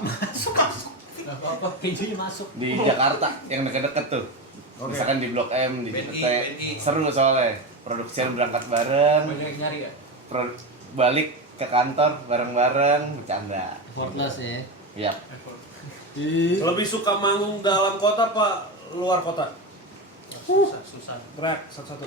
Enggak apa-apa, kejunya masuk. di Jakarta yang deket-deket tuh. Misalkan di Blok M di BNI, Cipete. BNI. Seru soalnya. Produksian berangkat bareng, Banyak yang nyari ya. balik ke kantor bareng-bareng bercanda. Effortless ya. Iya. Lebih suka manggung dalam kota apa luar kota? Susah. Berak satu-satu.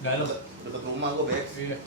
Galuh. Deket rumah gua Bex. Iya.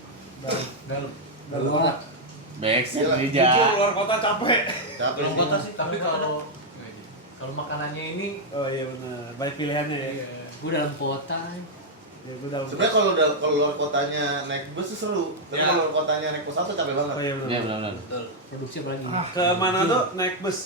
Galuh. Dalam kota. Baik sih di Jujur Jakarta. luar kota capek. Capek Dalam sih. kota sih, Tapi kalau makanannya ini Oh iya benar. Banyak pilihannya ya. Gue dalam kota. Ya gue dalam. Sebenarnya kalau luar kotanya naik bus tuh seru. Tapi Ya. kalau luar kotanya naik pesawat tuh capek banget. Oh iya Iya benar. benar-benar. Betul. Produksi apa lagi? Ke Manado naik bus.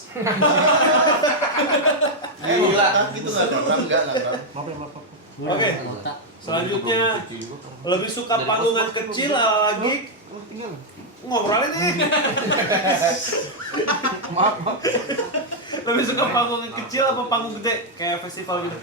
Gila. Gitu nggak keren, nggak keren. Gue Oke. dalam kota. Selanjutnya lebih suka panggungan kecil lagi ngobrolin nih. Maaf. Lebih suka panggungan kecil apa panggung gede kayak festival gitu?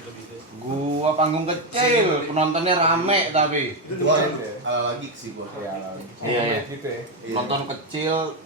Gua panggung kecil, penontonnya rame tapi. Gua ala lagi sih gua. Iya, iya. Gitu ya. Penonton kecil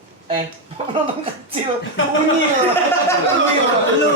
penonton kecil unyil. Lu.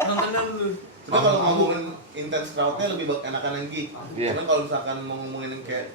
Nontonnya lu. Cuma kalau ngomongin intense crowdnya lebih enakan yang gig. Iya. Cuman kalau misalkan mau ngomongin yang kayak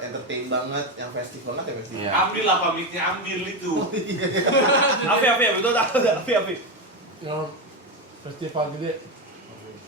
entertain banget, yang festival banget ya festival. Iya. Ambil apa mic-nya, ambil itu. Api betul tak? Api. Yang festival gede.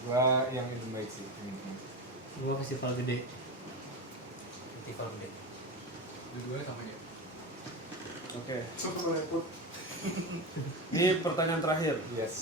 Gua yang itu baik sih. Gua festival gede. Festival gede. Dua-duanya sama aja. Oke. Super repot. Ini pertanyaan terakhir. Yes.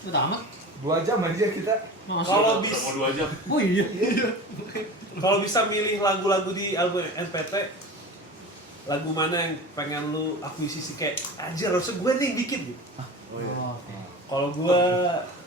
Itu tamat. 2 jam aja kita. Kalau Udah bisa mau 2 jam. Oh iya. kalau bisa milih lagu-lagu di album NPT, lagu mana yang pengen lu akuisisi kayak anjir harusnya gue nih dikit gitu. Oh iya. Oh, oke. Kalau gue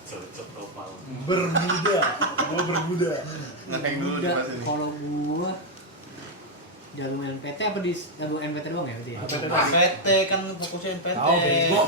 Cocok topal. bermuda, Ngekeng dulu di pas ini. Kalau gua jago NPT apa di lagu NPT doang ya berarti ya? NPT. NPT kan fokusnya NPT. Tahu bego.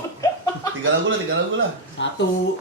3 lagu lah. Satu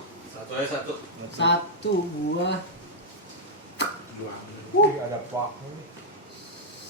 Satu gua Ada pak.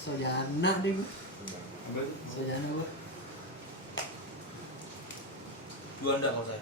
Sojana deh gua. Sojana gua. Juanda kalau saya.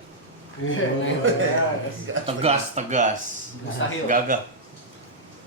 Tegas. Mustahil. Gagal.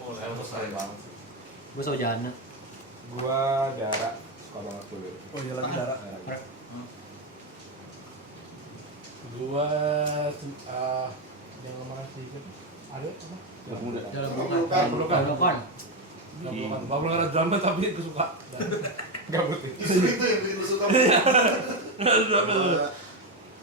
Oh, level saya banget. Gua Sojana. Gua Dara, suka banget gue. Oh iya lagi darah. Gua yang kemarin sedikit ada apa? Bermuda. Dalam Bukan. bukan. Bapak nggak ada drama tapi itu suka. Gabut ya. Justru itu yang bikin lu suka.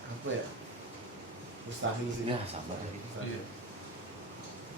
Apa ya? Mustahil sih. Ya sabar ya.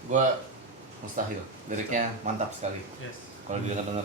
Gua mustahil. Liriknya mantap sekali. Yes. Kalau dia denger.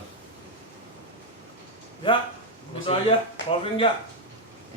Ya, gitu aja. Closing nggak?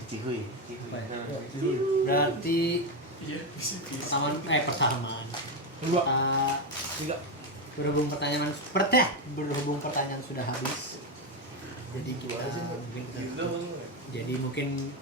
Cihuy. Berarti persamaan. Dua. Tiga. Berhubung pertanyaan sudah habis. Jadi mungkin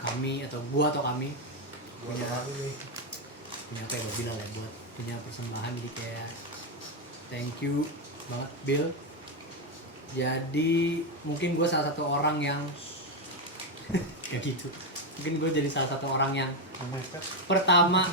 kami atau gua atau kami punya apa ya gua bilang ya buat punya persembahan jadi kayak thank you banget Bill. Jadi mungkin gue salah satu orang yang kayak gitu. Mungkin gue jadi salah satu orang yang pertama.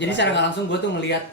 Jadi secara nggak langsung gue tuh ngelihat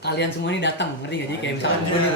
kalian semua ini datang, ngerti gak? Jadi kayak misalkan gue nih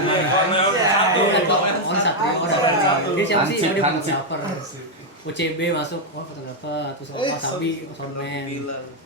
rumah satu orang. Jadi siapa sih? Oh dia fotografer. OCB masuk, fotografer. Terus Sabi, soundman.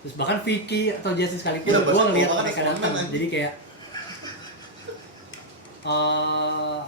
Terus bahkan Vicky atau Jason sekalipun gue ngelihat mereka datang. Jadi kayak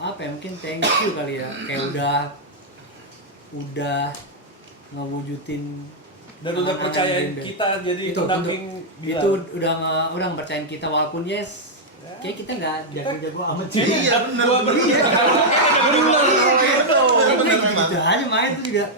apa ya, mungkin thank you kali ya, kayak udah ngewujudin Dan udah percayain kita jadi pendamping itu udah ngepercayain kita walaupun kayak kita nggak jago-jago amat sih. Iya benar. Gitu aja main tuh juga.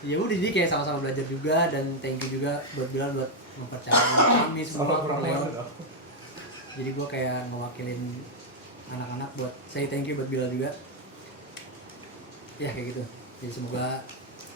Ya udah jadi kayak sama-sama belajar juga dan thank you juga buat Bilal buat mempercayai kami semua Leon. Jadi gue kayak mewakilin anak-anak buat say thank you buat Bilal juga. Ya kayak gitu. Jadi semoga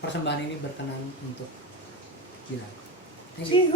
persembahan ini berkenan untuk Bilal. Thank you.